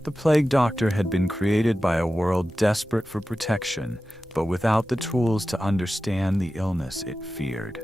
The plague doctor had been created by a world desperate for protection, but without the tools to understand the illness it feared.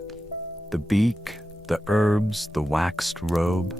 The beak, the herbs, the waxed robe,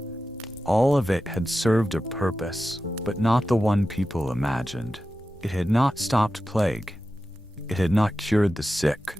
all of it had served a purpose, but not the one people imagined. It had not stopped plague. It had not cured the sick,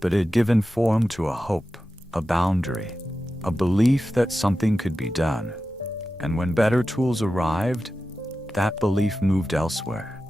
but it had given form to a hope, a boundary, a belief that something could be done. And when better tools arrived, that belief moved elsewhere.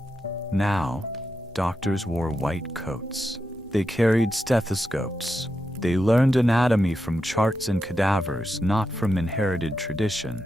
Now, doctors wore white coats. They carried stethoscopes. They learned anatomy from charts and cadavers, not from inherited tradition.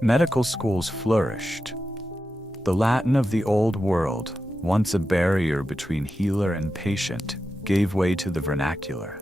Medical schools flourished. The Latin of the old world, once a barrier between healer and patient, gave way to the vernacular.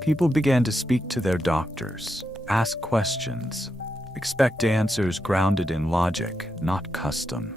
People began to speak to their doctors, ask questions, expect answers grounded in logic, not custom.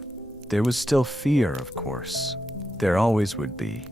There was still fear, of course. There always would be.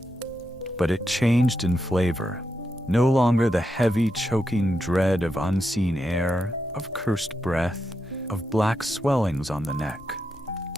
But it changed in flavor. No longer the heavy, choking dread of unseen air, of cursed breath, of black swellings on the neck.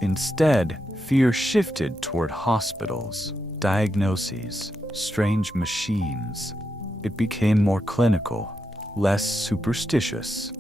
Instead, fear shifted toward hospitals, diagnoses, strange machines. It became more clinical, less superstitious.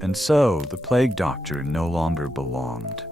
And so, the plague doctor no longer belonged.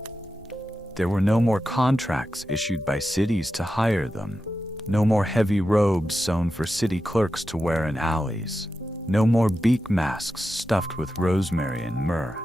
There were no more contracts issued by cities to hire them. No more heavy robes sewn for city clerks to wear in alleys. No more beak masks stuffed with rosemary and myrrh.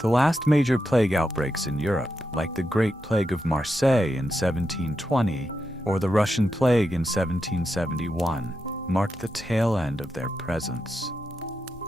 The last major plague outbreaks in Europe, like the Great Plague of Marseille in 1720 or the Russian Plague in 1771, marked the tail end of their presence.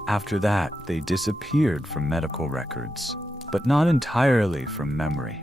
After that, they disappeared from medical records, but not entirely from memory.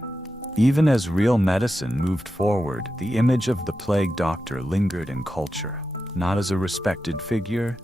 Even as real medicine moved forward, the image of the plague doctor lingered in culture, not as a respected figure,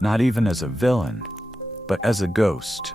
not even as a villain, but as a ghost,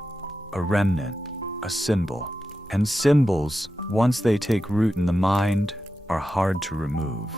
a remnant, a symbol. And symbols, once they take root in the mind, are hard to remove.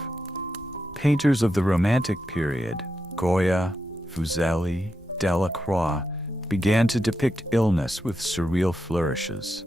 Painters of the Romantic period, Goya, Fuseli, Delacroix, began to depict illness with surreal flourishes.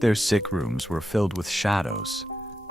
Their sick rooms were filled with shadows.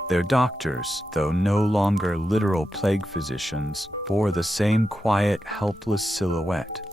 Their doctors, though no longer literal plague physicians, bore the same quiet, helpless silhouette.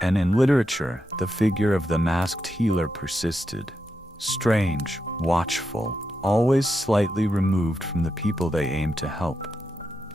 And in literature, the figure of the masked healer persisted. Strange, watchful, always slightly removed from the people they aimed to help.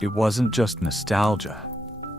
It wasn't just nostalgia.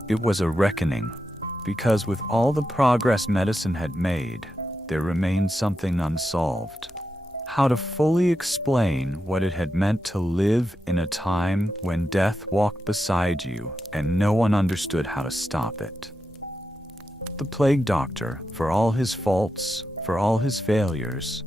It was a reckoning. Because with all the progress medicine had made, there remained something unsolved. How to fully explain what it had meant to live in a time when death walked beside you and no one understood how to stop it. The plague doctor, for all his faults, for all his failures,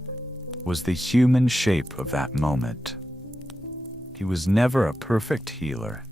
was the human shape of that moment. He was never a perfect healer,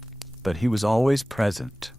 but he was always present.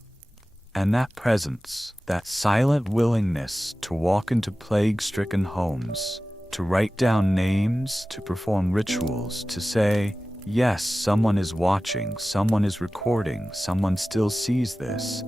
And that presence, that silent willingness to walk into plague-stricken homes, to write down names, to perform rituals, to say, yes, someone is watching, someone is recording, someone still sees this,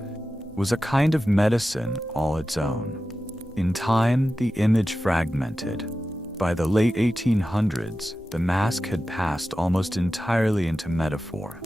was a kind of medicine all its own. In time, the image fragmented. By the late 1800s, the mask had passed almost entirely into metaphor.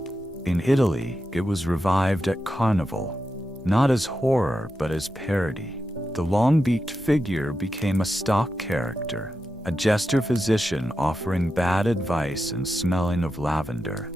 In Italy, it was revived at Carnival. Not as horror, but as parody. The long-beaked figure became a stock character, a jester physician offering bad advice and smelling of lavender.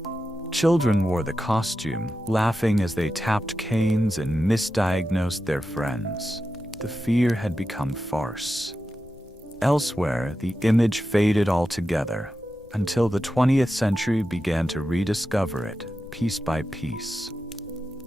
Children wore the costume, laughing as they tapped canes and misdiagnosed their friends. The fear had become farce. Elsewhere, the image faded altogether, until the 20th century began to rediscover it, piece by piece.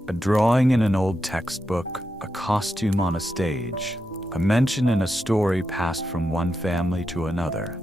A drawing in an old textbook, a costume on a stage, a mention in a story passed from one family to another.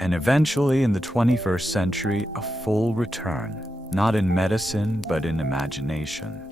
And eventually, in the 21st century, a full return, not in medicine, but in imagination.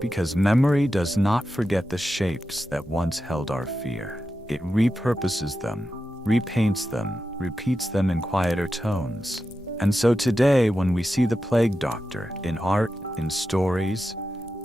Because memory does not forget the shapes that once held our fear. It repurposes them, repaints them, repeats them in quieter tones. And so today, when we see the plague doctor in art, in stories,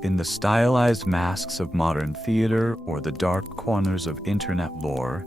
in the stylized masks of modern theater or the dark corners of internet lore,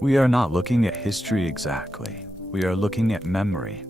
we are not looking at history exactly. We are looking at memory.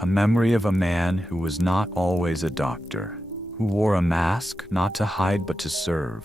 A memory of a man who was not always a doctor, who wore a mask not to hide but to serve,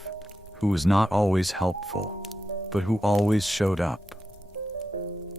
who was not always helpful, but who always showed up.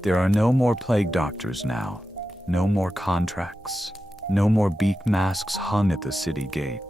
There are no more plague doctors now, no more contracts, no more beaked masks hung at the city gate.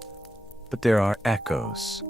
But there are echoes,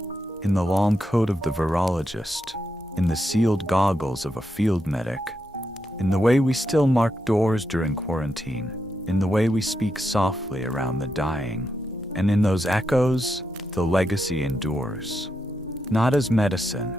in the long coat of the virologist, in the sealed goggles of a field medic, in the way we still mark doors during quarantine, in the way we speak softly around the dying. And in those echoes, the legacy endures, not as medicine,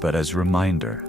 but as reminder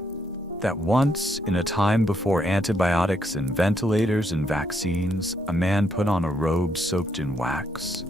that once, in a time before antibiotics and ventilators and vaccines, a man put on a robe soaked in wax,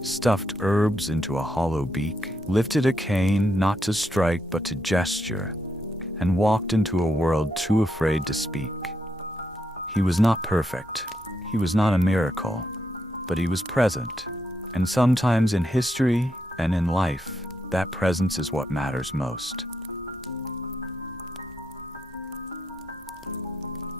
stuffed herbs into a hollow beak, lifted a cane not to strike but to gesture, and walked into a world too afraid to speak. He was not perfect, he was not a miracle, but he was present. And sometimes in history and in life, that presence is what matters most.